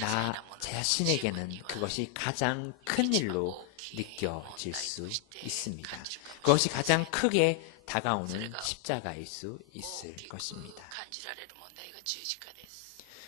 나 자신에게는 그것이 가장 큰 일로 느껴질 수 있습니다. 그것이 가장 크게 다가오는 십자가일 수 있을 것입니다.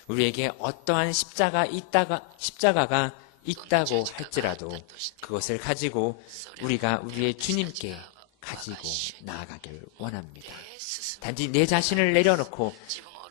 우리에게 어떠한 십자가가 있다고 할지라도 그것을 가지고 우리가 우리의 주님께 가지고 나아가길 원합니다. 단지 내 자신을 내려놓고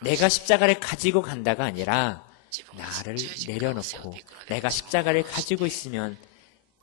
내가 십자가를 가지고 간다가 아니라 나를 내려놓고 내가 십자가를 가지고 있으면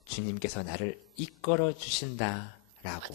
주님께서 나를 이끌어 주신다라고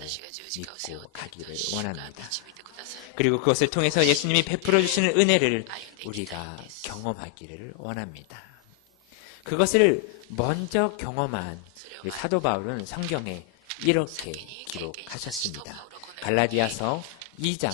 믿고 가기를 원합니다. 그리고 그것을 통해서 예수님이 베풀어 주시는 은혜를 우리가 경험하기를 원합니다. 그것을 먼저 경험한 우리 사도 바울은 성경에 이렇게 기록하셨습니다. 갈라디아서 2장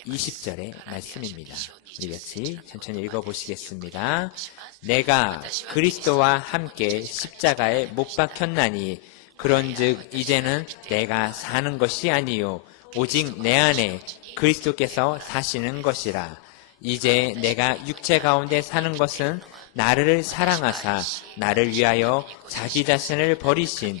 20절의 말씀입니다. 우리 같이 천천히 읽어보시겠습니다. 내가 그리스도와 함께 십자가에 못 박혔나니 그런즉 이제는 내가 사는 것이 아니요 오직 내 안에 그리스도께서 사시는 것이라. 이제 내가 육체 가운데 사는 것은 나를 사랑하사 나를 위하여 자기 자신을 버리신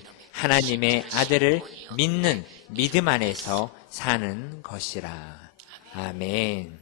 하나님의 아들을 믿는 믿음 안에서 사는 것이라. 아멘.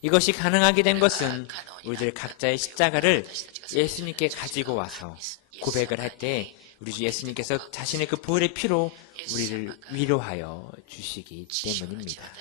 이것이 가능하게 된 것은 우리들 각자의 십자가를 예수님께 가지고 와서 고백을 할 때 우리 주 예수님께서 자신의 그 보혈의 피로 우리를 위로하여 주시기 때문입니다.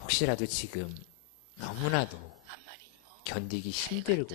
혹시라도 지금 너무나도 견디기 힘들고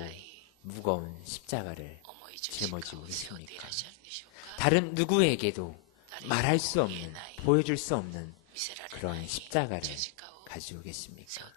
무거운 십자가를 짊어지고 있습니까? 다른 누구에게도 말할 수 없는, 보여줄 수 없는 그런 십자가를 가지고 계십니까?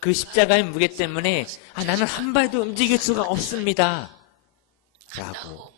그 십자가의 무게 때문에 나는 한 발도 움직일 수가 없습니다 라고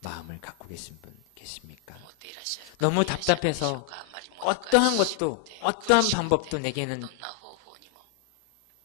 마음을 갖고 계신 분 계십니까? 너무 답답해서 어떠한 것도 어떠한 방법도 내게는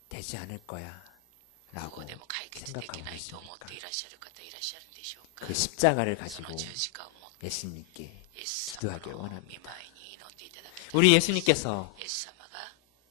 되지 않을 거야 라고 생각하고 계십니까? 그 십자가를 가지고 예수님께 기도하길 원합니다. 우리 예수님께서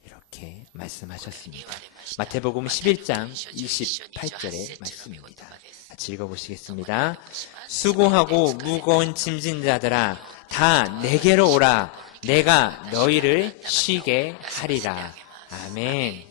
이렇게 말씀하셨습니다. 마태복음 11장 28절의 말씀입니다. 같이 읽어보시겠습니다. 수고하고 무거운 짐진 자들아 다 내게로 오라. 내가 너희를 쉬게 하리라. 아멘.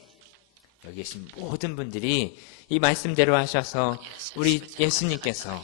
여기 계신 모든 분들이 이 말씀대로 하셔서 우리 예수님께서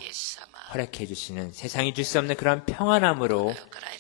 허락해 주시는, 세상이 줄 수 없는 그런 평안함으로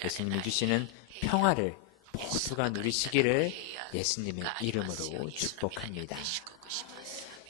예수님이 주시는 평화를 모두가 누리시기를 예수님의 이름으로 축복합니다.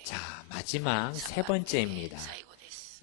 자, 마지막 세 번째입니다.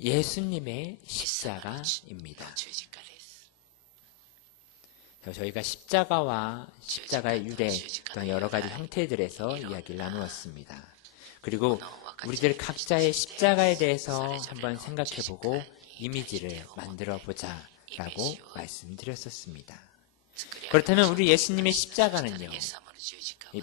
예수님의 십자가입니다. 저희가 십자가와 십자가의 유래 또는 여러 가지 형태들에서 이야기를 나누었습니다. 그리고 우리들 각자의 십자가에 대해서 한번 생각해보고 이미지를 만들어보자 라고 말씀드렸었습니다. 그렇다면 우리 예수님의 십자가는요,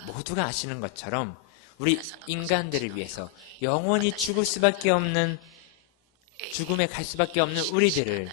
모두가 아시는 것처럼 우리 인간들을 위해서 영원히 죽을 수밖에 없는, 죽음에 갈 수밖에 없는 우리들을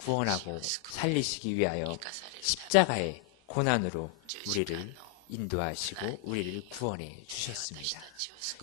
구원하고 살리시기 위하여 십자가의 고난으로 우리를 인도하시고 우리를 구원해 주셨습니다.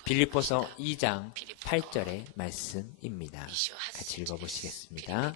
빌립보서 2장 8절의 말씀입니다. 같이 읽어보시겠습니다.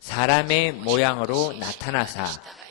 사람의 모양으로 나타나사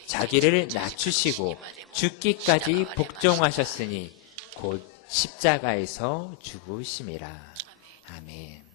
자기를 낮추시고 죽기까지 복종하셨으니 곧 십자가에서 죽으심이라. 아멘.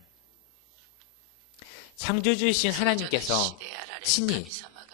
창조주이신 하나님께서 친히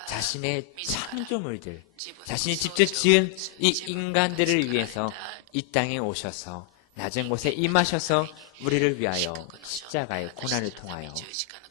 자신의 창조물들, 자신이 직접 지은 이 인간들을 위해서 이 땅에 오셔서 낮은 곳에 임하셔서 우리를 위하여 십자가의 고난을 통하여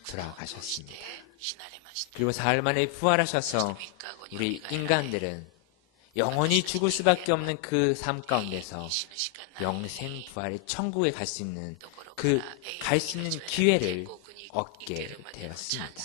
돌아가셨습니다. 그리고 사흘 만에 부활하셔서 우리 인간들은 영원히 죽을 수밖에 없는 그 삶 가운데서 영생 부활의 천국에 갈 수 있는 갈 수 있는 기회를 얻게 되었습니다.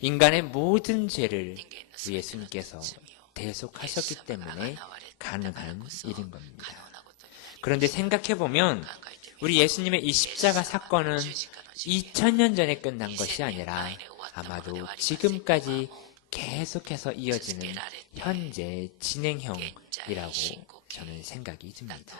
인간의 모든 죄를 예수님께서 대속하셨기 때문에 가능한 일인 겁니다. 그런데 생각해보면 우리 예수님의 이 십자가 사건은 2000년 전에 끝난 것이 아니라 아마도 지금까지 계속해서 이어지는 현재 진행형이라고 저는 생각이 듭니다.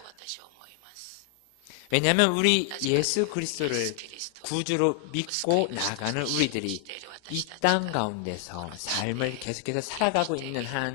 왜냐하면 우리 예수 그리스도를 구주로 믿고 나아가는 우리들이 이 땅 가운데서 삶을 계속해서 살아가고 있는 한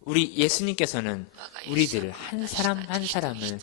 우리 예수님께서는 우리들 한 사람 한 사람을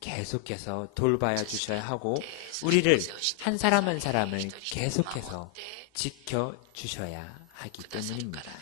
계속해서 돌봐야 주셔야 하고 우리를 한 사람 한 사람을 계속해서 지켜주셔야 하기 때문입니다.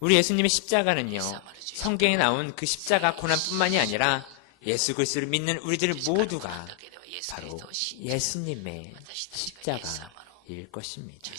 우리 예수님의 십자가는요, 성경에 나온 그 십자가 고난뿐만이 아니라 예수 그리스도를 믿는 우리들 모두가 바로 예수님의 십자가일 것입니다.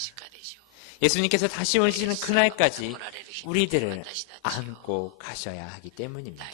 예수님께서 다시 오시는 그날까지 우리들을 안고 가셔야 하기 때문입니다.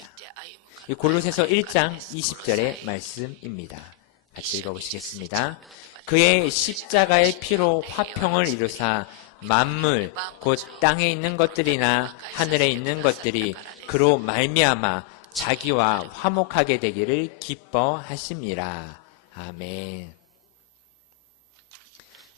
골로새서 1장 20절의 말씀입니다. 같이 읽어보시겠습니다. 그의 십자가의 피로 화평을 이루사 만물 곧 땅에 있는 것들이나 하늘에 있는 것들이 그로 말미암아 자기와 화목하게 되기를 기뻐하심이라. 아멘.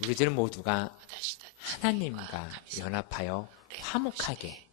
우리들 모두가 하나님과 연합하여 화목하게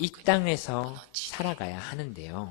이 땅에서 살아가야 하는데요.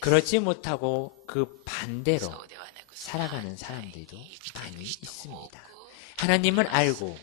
그렇지 못하고 그 반대로 살아가는 사람들도 많이 있습니다. 하나님을 알고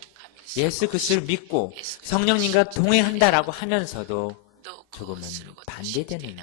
예수 그리스도를 믿고 성령님과 동행한다라고 하면서도 조금은 반대되는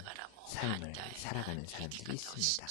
삶을 살아가는 사람들이 있습니다.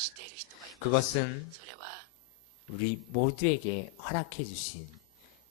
그것은 우리 모두에게 허락해 주신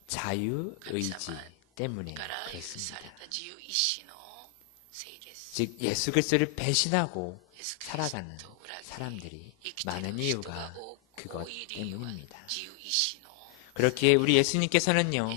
자유의지 때문에 그렇습니다. 즉 예수 그리스도를 배신하고 살아가는 사람들이 많은 이유가 그것 때문입니다. 그렇기에 우리 예수님께서는요,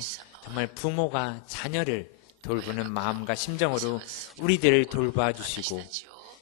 정말 부모가 자녀를 돌보는 마음과 심정으로 우리들을 돌봐 주시고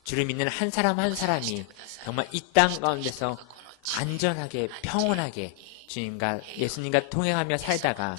주를 믿는 한 사람 한 사람이 정말 이 땅 가운데서 안전하게 평온하게 주님과 예수님과 동행하며 살다가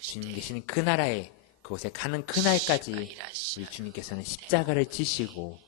주님 계시는 그 나라에 그곳에 가는 그날까지 우리 주님께서는 십자가를 지시고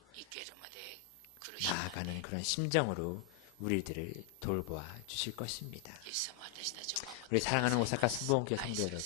나아가는 그런 심정으로 우리들을 돌보아 주실 것입니다. 우리 사랑하는 오사카 스부원교회 성도 여러분,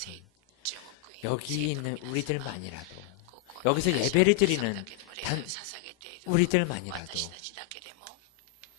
여기 있는 우리들만이라도, 여기서 예배를 드리는 단 우리들만이라도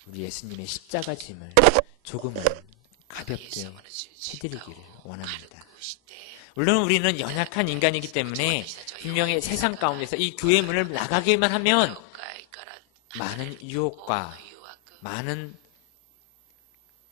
우리 예수님의 십자가 짐을 조금은 가볍게 해드리기를 원합니다. 물론 우리는 연약한 인간이기 때문에 분명히 세상 가운데서 이 교회 문을 나가기만 하면 많은 유혹과 많은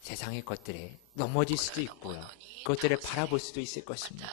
세상의 것들에 넘어질 수도 있고요. 그것들을 바라볼 수도 있을 것입니다.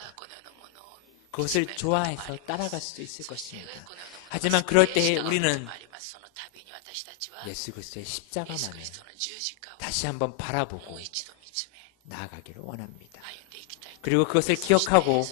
그것을 좋아해서 따라갈 수도 있을 것입니다. 하지만 그럴 때에 우리는 예수 그리스도의 십자가만을 다시 한번 바라보고 나아가기를 원합니다. 그리고 그것을 기억하고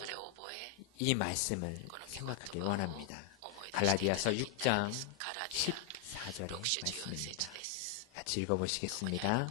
이 말씀을 생각하길 원합니다. 갈라디아서 6장 14절의 말씀입니다. 같이 읽어보시겠습니다.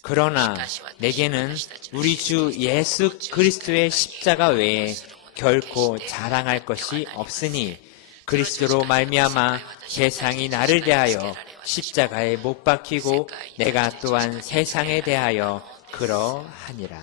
그러나 내게는 우리 주 예수 그리스도의 십자가 외에 결코 자랑할 것이 없으니 그리스도로 말미암아 세상이 나를 대하여 십자가에 못 박히고 내가 또한 세상에 대하여 그러하니라.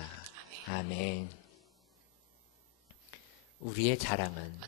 아멘. 우리의 자랑은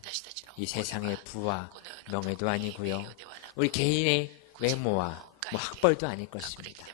이 세상의 부와 명예도 아니고요, 우리 개인의 외모와 학벌도 아닐 것입니다.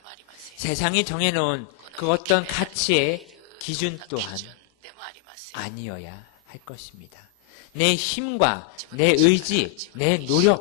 세상이 정해놓은 그 어떤 가치의 기준 또한 아니어야 할 것입니다. 내 힘과 내 의지, 내 노력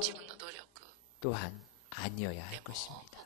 또한 아니어야 할 것입니다.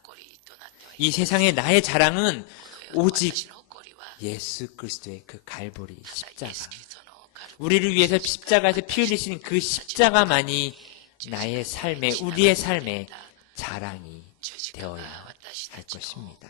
이 세상의 나의 자랑은 오직 예수 그리스도의 그 갈보리 십자가, 우리를 위해서 십자가에서 피 흘리신 그 십자가만이 나의 삶에, 우리의 삶에 자랑이 되어야 할 것입니다.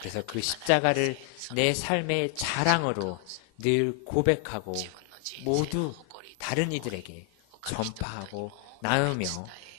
그래서 그 십자가를 내 삶의 자랑으로 늘 고백하고 모두 다른 이들에게 전파하고 나누며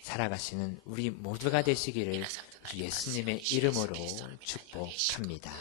살아가시는 우리 모두가 되시기를 예수님의 이름으로 축복합니다.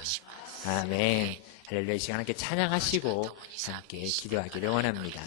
아멘. 할렐루야. 이 시간 함께 찬양하시고 함께 기도하기를 원합니다.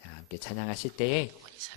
자, 함께 찬양하실 때에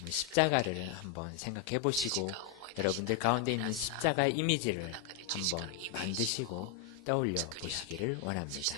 십자가를 한번 생각해 보시고 여러분들 가운데 있는 십자가의 이미지를 한번 만드시고 떠올려 보시기를 원합니다.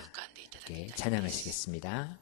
함께 찬양하시겠습니다.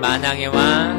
만왕의 왕,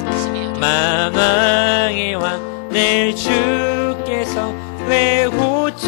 만왕의 왕, 내 주께서 왜 호초당했나.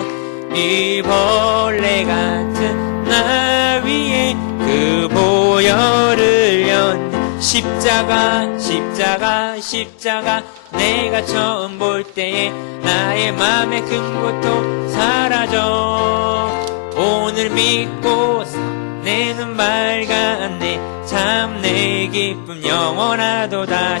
이 벌레 같은 나 위에 그 보혈을 연 십자가, 십자가, 십자가. 내가 처음 볼 때에 나의 맘의 큰 고통 사라져. 오늘 믿고서 내 눈 밝았네. 참 내 기쁨 영원하도다.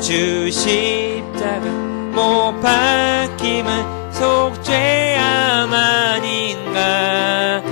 주 십자가 못 박힘은 속죄함 아닌가.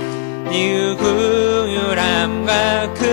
유구유람과 그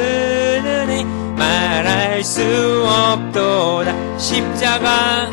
은혜 말할 수 없도다. 십자가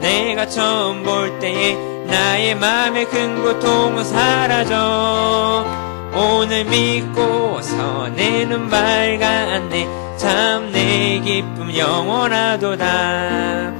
내가 처음 볼 때에 나의 맘의 큰 고통은 사라져. 오늘 믿고서 내 눈 밝았네. 참 내 기쁨 영원하도다.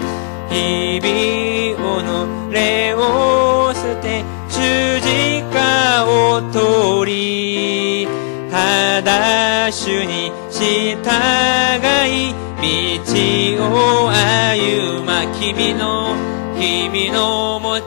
이비 오노레 오스테 주지까 오토리 하다슈니 시타가이 미치오 아유마 키미노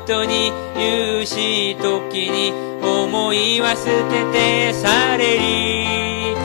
元に有し時に思いは捨ててされり。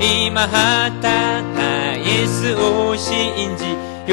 今働イエスを信じ喜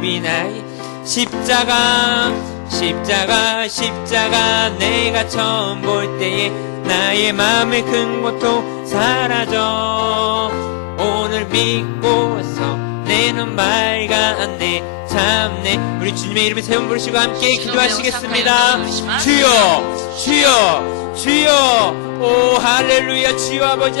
びない。십자가 십자가 십자가 내가 처음 볼 때에 나의 맘의 큰 고통 사라져. 오늘 믿고서 내 눈 밝았네. 참네. 우리 주님의 이름에 세 번 부르시고 함께 기도하시겠습니다. 주여 주여 주여. 오 할렐루야. 주여 아버지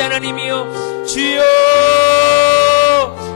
하나님이여. 주여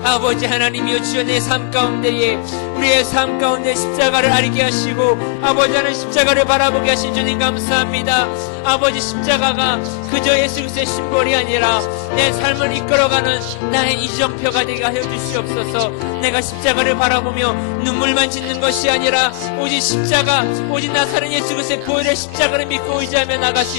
아버지 하나님이여. 주여 내 삶 가운데에 우리의 삶 가운데 십자가를 알게 하시고 아버지 하나님 십자가를 바라보게 하신 주님 감사합니다. 아버지 십자가가 그저 예수 그리스도의 심벌이 아니라 내 삶을 이끌어가는 나의 이정표가 되게 하여 주시옵소서. 내가 십자가를 바라보며 눈물만 짓는 것이 아니라 오직 십자가 오직 나사렛 예수 그리스도의 보혈의 십자가를 믿고 의지하며 나갈 수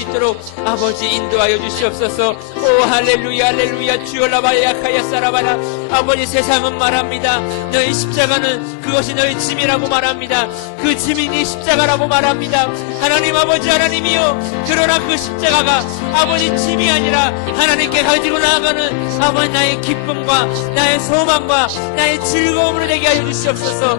있도록 아버지 인도하여 주시옵소서. 오 할렐루야 할렐루야. 주여 라바야 카야 사라바라. 아버지 세상은 말합니다. 너희 십자가는 그것이 너희 짐이라고 말합니다. 그 짐이 네 십자가라고 말합니다. 하나님 아버지 하나님이여. 그러나 그 십자가가 아버지 짐이 아니라 하나님께 가지고 나아가는 아버지 나의 기쁨과 나의 소망과 나의 즐거움으로 되게 하여 주시옵소서.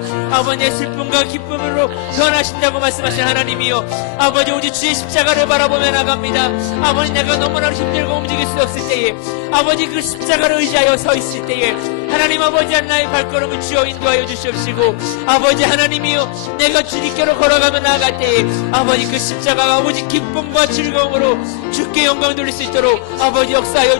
아버지의 슬픔과 기쁨으로 변하신다고 말씀하신 하나님이여. 아버지 오직 주의 십자가를 바라보며 나갑니다. 아버지 내가 너무나 힘들고 움직일 수 없을 때에 아버지 그 십자가를 의지하여 서 있을 때에 하나님 아버지 나의 발걸음을 주여 인도하여 주시옵시고 아버지 하나님이여 내가 주님께로 걸어가며 나아갈 때에 아버지 그 십자가가 아버지 기쁨과 즐거움으로 주께 영광 돌릴 수 있도록 아버지 역사하여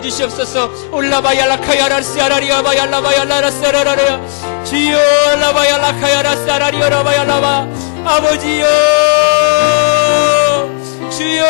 주시옵소서. 올라바야라카야라스야라리아바야라바야라라스야라라라 주여 라바야라카야라스야라리아라바야라바 아버지여 주여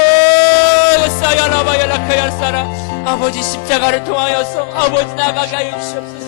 사야라바야라카야라사라 아버지 십자가를 통하여서 아버지 나가게 하여 주시옵소서.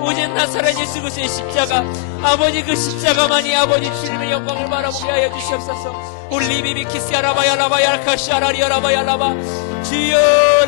오직 나사렛 예수 그리스도의 십자가 아버지 그 십자가만이 아버지 주님의 영광을 바라보게 하여 주시옵소서. 올리비비키스야라바야라바야라카시아라리아라바야라바 주여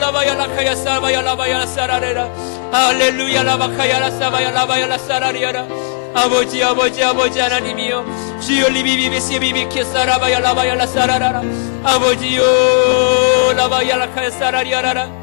라바야라카야사바야라바야라사라레라 할렐루야 라바카야라사바야라바야라사라리아라 아버지 하나님이여 주여 리비비비시비비키스야라바야라바야라사라라라 아버지여 라바야라카야사라리아라라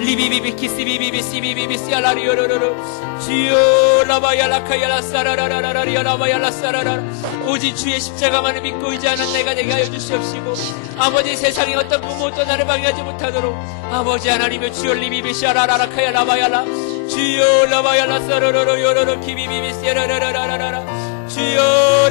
리비비비키스비비비시비비비시아라리오로로로 주여 라바야라카야라사라라라라리아라바야라사라라 오직 주의 십자가만을 믿고 의지하는 내가 되게 하여 주시옵시고 아버지 세상의 어떤 무엇도 나를 방해하지 못하도록 아버지 하나님의 주여 리비비시아라라카야라바야라 주여 라바야라사로로로요로로 키비비비시아라라라라라 주여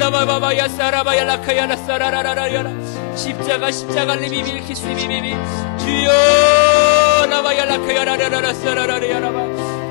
라바바바야사라바야라카야라사라라라라라 십자가 리비비비키스비비비 주여 라바야라카야라라라사라라라야라바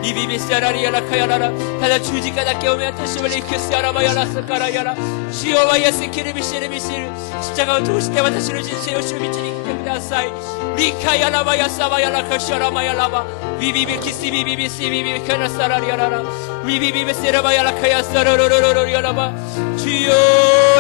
비비비시아라리야라카야라라 다다 주지까지 깨우며 뜻을 이키스야라바야라사카라야라 시오바야스키르비시르비시르 십자가가 도우실 때마다 실어진 제 요시를 미치니 기대하사이 리카야라바야사바야라카시아라바야라바 비비비키스비비비시비비카라사라리야라라 비비비비시라바야라카야사라로로로로야라바 주여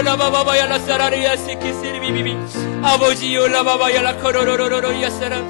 라바바바야라사라리야스키스비비비 아버지여 라바바야라카로로로로야사라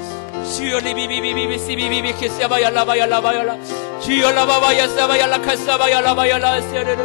주여 리비비비비시비비비키스야바야라바야라바야라 주여 라바바야사바야라카사바야라바야라세르르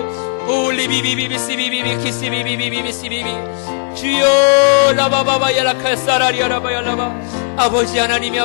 올리비비비비시비비비키스비비비비시비비 주여 라바바바야라카사라리아라바야라바 아버지 하나님이여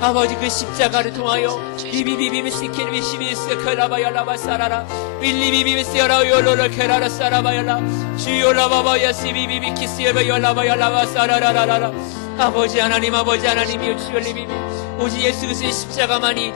아버지 그 십자가를 통하여 비비비비시키르비시비스카라바야라바사라라 빌리비비시아라요로라케라라사라바야라 주여 라바바야시비비비키스야바야라바야라바사라라라라 아버지 하나님이여 주여 리비비 오직 예수 그리스도의 십자가만이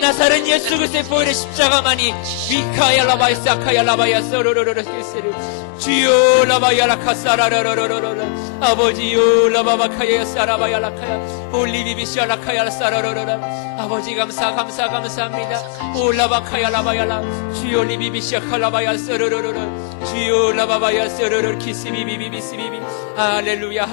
나사렛 예수 그리스도의 보혈의 십자가만이 미카야라바야사카야라바야사로로로로케세르 주여 라바야라카사라라라라라라 아버지요 라바바카야사라바야라카야 올리비비시아라카야라사라라라라 아버지 감사합니다 올라바카야라바야라 주여 리비비시아카라바야사로로로로 주여 라바바야사로로 키스비비비비시비비 할렐루야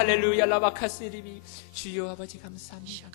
라바카스리비 주여 아버지 감사합니다.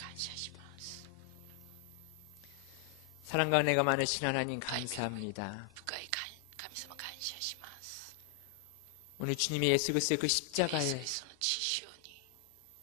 사랑과 은혜가 많으신 하나님 감사합니다. 오늘 주님의 예수 그리스도의 그 십자가에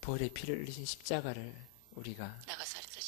보혈의 피를 흘리신 십자가를 우리가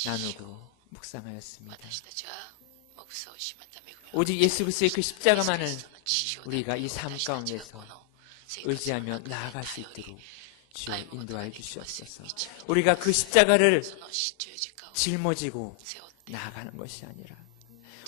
나누고 묵상하였습니다. 오직 예수 그리스도의 그 십자가만을 우리가 이 삶 가운데서 의지하며 나아갈 수 있도록 주여 인도하여 주시옵소서. 우리가 그 십자가를 짊어지고 나아가는 것이 아니라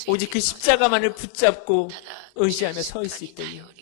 오직 그 십자가만을 붙잡고 의지하며 서 있을 수 있도록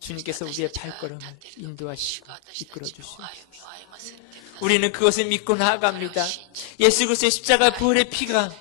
주님께서 우리의 발걸음을 인도하시고 이끌어 주시옵소서. 우리는 그것을 믿고 나아갑니다. 예수 그리스도의 십자가 보혈의 피가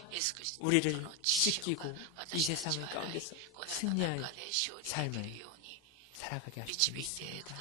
우리를 씻기고 이 세상 가운데서 승리할 삶을 살아가게 하시고 있습니다.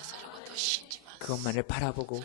그것만을 바라보고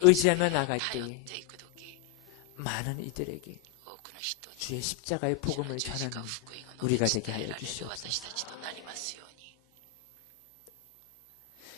의지하며 나갈 때에 많은 이들에게 주의 십자가의 복음을 전하는 우리가 되게 하여 주시옵소서.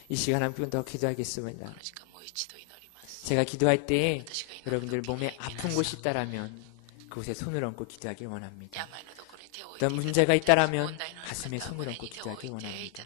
이 시간 함께 더 기도하겠습니다. 제가 기도할 때에 여러분들 몸에 아픈 곳이 있다라면 그곳에 손을 얹고 기도하길 원합니다. 어떤 문제가 있다라면 가슴에 손을 얹고 기도하길 원합니다.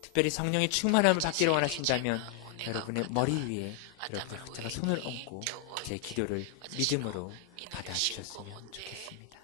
특별히 성령의 충만함을 받기를 원하신다면 여러분의 머리 위에 여러분의 각자가 손을 얹고 제 기도를 믿음으로 받아주셨으면 좋겠습니다.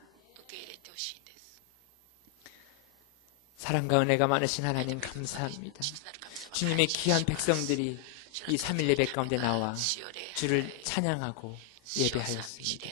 사랑과 은혜가 많으신 하나님 감사합니다. 주님의 귀한 백성들이 이 3일 예배 가운데 나와 주를 찬양하고 예배하였습니다.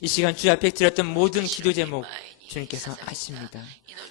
이 시간 주 앞에 드렸던 모든 기도 제목 주님께서 아십니다.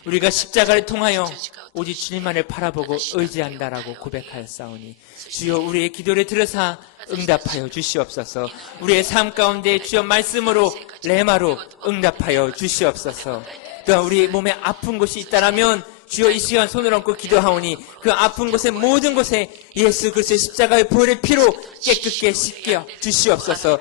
우리가 십자가를 통하여 오직 주님만을 바라보고 의지한다라고 고백하였사오니 주여 우리의 기도를 들으사 응답하여 주시옵소서. 우리의 삶 가운데 주여 말씀으로 레마로 응답하여 주시옵소서. 또한 우리 몸에 아픈 곳이 있다라면 주여 이 시간 손을 얹고 기도하오니 그 아픈 곳에 모든 곳에 예수 그리스도의 십자가의 보혈의 피로 깨끗게 씻겨 주시옵소서.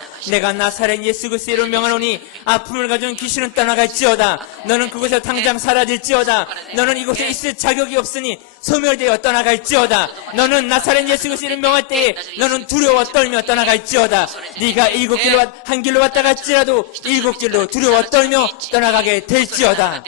내가 나사렛 예수 그리스도의 이름으로 명하노니 아픔을 가져온 귀신은 떠나갈지어다. 너는 그곳에 당장 사라질지어다. 너는 이곳에 있을 자격이 없으니 소멸되어 떠나갈지어다. 너는 나사렛 예수 그리스도의 이름을 명할 때에 너는 두려워 떨며 떠나갈지어다. 네가 7길로 한 길로 왔다 갈지라도 7길로 두려워 떨며 떠나가게 될지어다.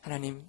하나님,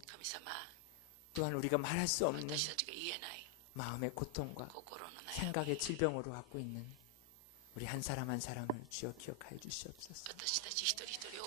또한 우리가 말할 수 없는 마음의 고통과 생각의 질병으로 갖고 있는 우리 한 사람 한 사람을 주여 기억하여 주시옵소서.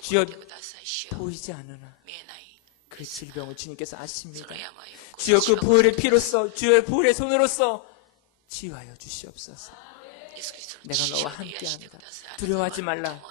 주여 보이지 않으나 그 질병을 주님께서 아십니다. 주여 그 보혈의 피로써 주의 보혈의 손으로써 치유하여 주시옵소서. 내가 너와 함께한다. 두려워하지 말라.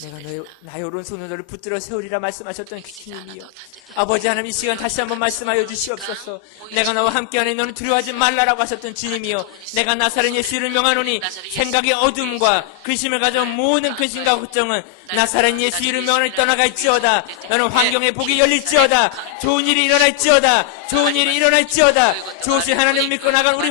내가 나의 오른손으로 너를 붙들어 세우리라 말씀하셨던 그 주님이여, 아버지 하나님 이 시간 다시 한번 말씀하여 주시옵소서. 내가 너와 함께하니 너는 두려워하지 말라라고 하셨던 주님이여, 내가 나사렛 예수를 명하노니 생각의 어둠과 근심을 가져온 모든 근심과 걱정은 나사렛 예수 이름 명하노니 떠나갈지어다. 너는 환경의 복이 열릴지어다. 좋은 일이 일어날지어다. 좋은 일이 일어날지어다. 좋으신 하나님 믿고 나간 우리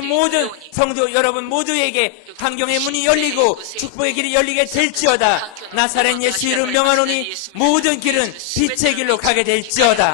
모든 성도 여러분 모두에게 환경의 문이 열리고 축복의 길이 열리게 될지어다. 나사렛 예수 이름 명하노니 모든 길은 빛의 길로 가게 될지어다.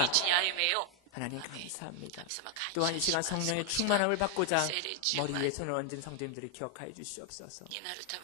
하나님 감사합니다. 또한 이 시간 성령의 충만함을 받고자 머리 위에 손을 얹은 성도님들을 기억하여 주시옵소서.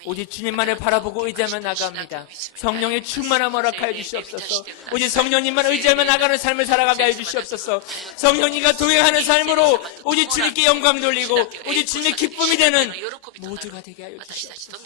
오직 주님만을 바라보고 의지하며 나갑니다. 성령의 충만함 허락하여 주시옵소서. 오직 성령님만 의지하며 나가는 삶을 살아가게 하여 주시옵소서. 성령님과 동행하는 삶으로 오직 주님께 영광 돌리고 오직 주님의 기쁨이 되는 모두가 되게 하여 주시옵소서.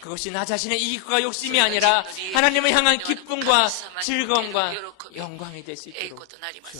그것이 나 자신의 이익과 욕심이 아니라 하나님을 향한 기쁨과 즐거움과 영광이 될 수 있도록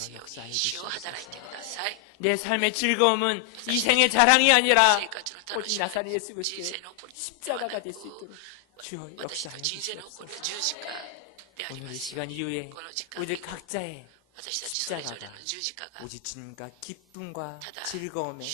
주여 역사해 주시옵소서. 내 삶의 즐거움은 이 생의 자랑이 아니라 오직 나사렛 예수 그리스도의 십자가가 될 수 있도록 주여 역사해 주시옵소서. 오늘 이 시간 이후에 우리 각자의 십자가가 오직 주님과 기쁨과 즐거움의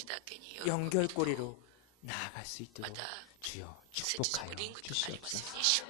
연결고리로 나아갈 수 있도록 주여 축복하여 주시옵소서.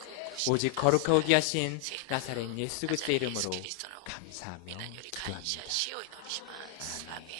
오직 거룩하고 귀하신 나사렛 예수 그리스도의 이름으로 감사하며 기도합니다. 아멘.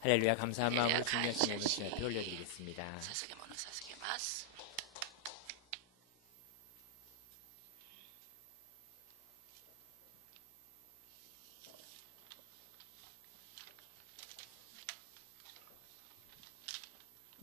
할렐루야. 감사한 마음으로 준비하신 오늘 주 앞에 올려드리겠습니다.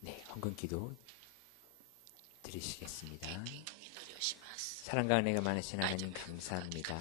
네, 헌금 기도 드리시겠습니다. 사랑과 은혜가 많으신 하나님 감사합니다.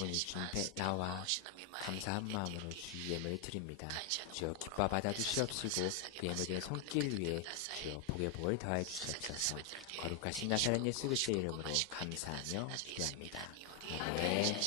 오늘 주님 앞에 나와 감사한 마음으로 주의 예물을 드립니다. 주여 기뻐 받아주시옵시고 그 예물들의 손길 위에 주여 복의 복을 더하여 주시옵소서. 거룩하신 나사렛 예수 그리스도의 이름으로 감사하며 기도합니다. 아멘.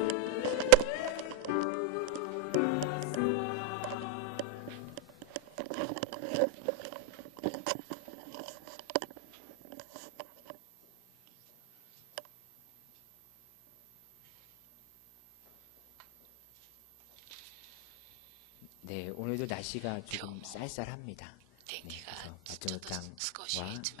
네, 오늘도 날씨가 조금 쌀쌀합니다. 네, 그래서 마츠모 땅과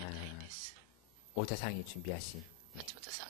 오타상이 준비하신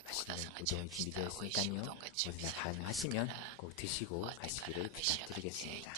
맛있는 우동이 준비되어 있으니까요. 어디나 가능하시면 꼭 드시고 가시기를 부탁드리겠습니다.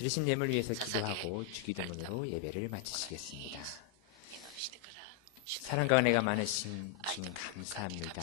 들으신 예물 위해서 기도하고 주기도문으로 예배를 마치시겠습니다. 사랑과 은혜가 많으신 주님 감사합니다.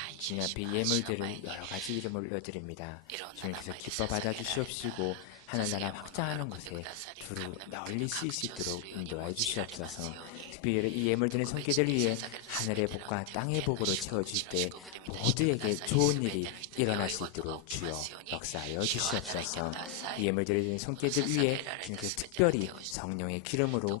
주님 앞에 예물들을 여러 가지 이름을 올려드립니다. 주님께서 기뻐 받아주시옵시고 하늘나라 확장하는 곳에 두루 널리 쓰일 수 있도록 인도하여 주시옵소서. 특별히 이 예물드는 손길들 위해 하늘의 복과 땅의 복으로 채워줄 때 모두에게 좋은 일이 일어날 수 있도록 주여 역사하여 주시옵소서. 이 예물들의 손길들 위해 주님께서 특별히 성령의 기름으로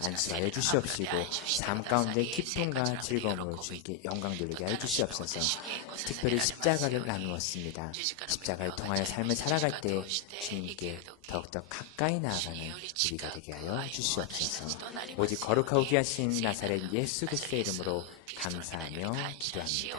안수하여 주시옵시고 삶 가운데 기쁨과 즐거움으로 주님께 영광 돌리게 하여 주시옵소서. 특별히 십자가를 나누었습니다. 십자가를 통하여 삶을 살아갈 때 주님께 더욱더 가까이 나아가는 우리가 되게 하여 주시옵소서. 오직 거룩하고 귀하신 나사렛 예수 그리스도의 이름으로 감사하며 기도합니다.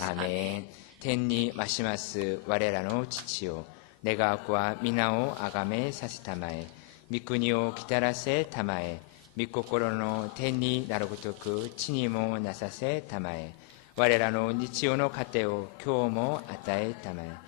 아멘. 텐니 마시마스 와레라노 치치오 네가와쿠와 미나오 아가메 사시타마에 미쿠니오 기타라세 타마에 미코코로노 텐니 나로고토쿠 치니모 나사세 타마에 와레라노 니치오노 카테오 교모 아타에 타마에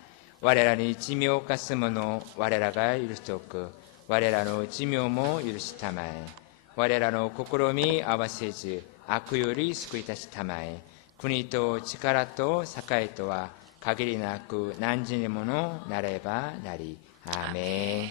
我らに罪を犯す者我らが許しておく我らの罪も許したまえ我らの試み合わせず悪より救い出したまえ国と力と栄とは限りなく何時にものなればなりアーメ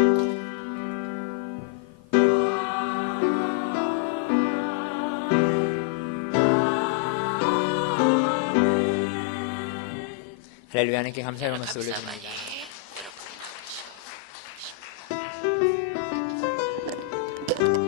ン。할렐루야. 하나님께 감사의 말씀 올려드립니다. 감사합니다.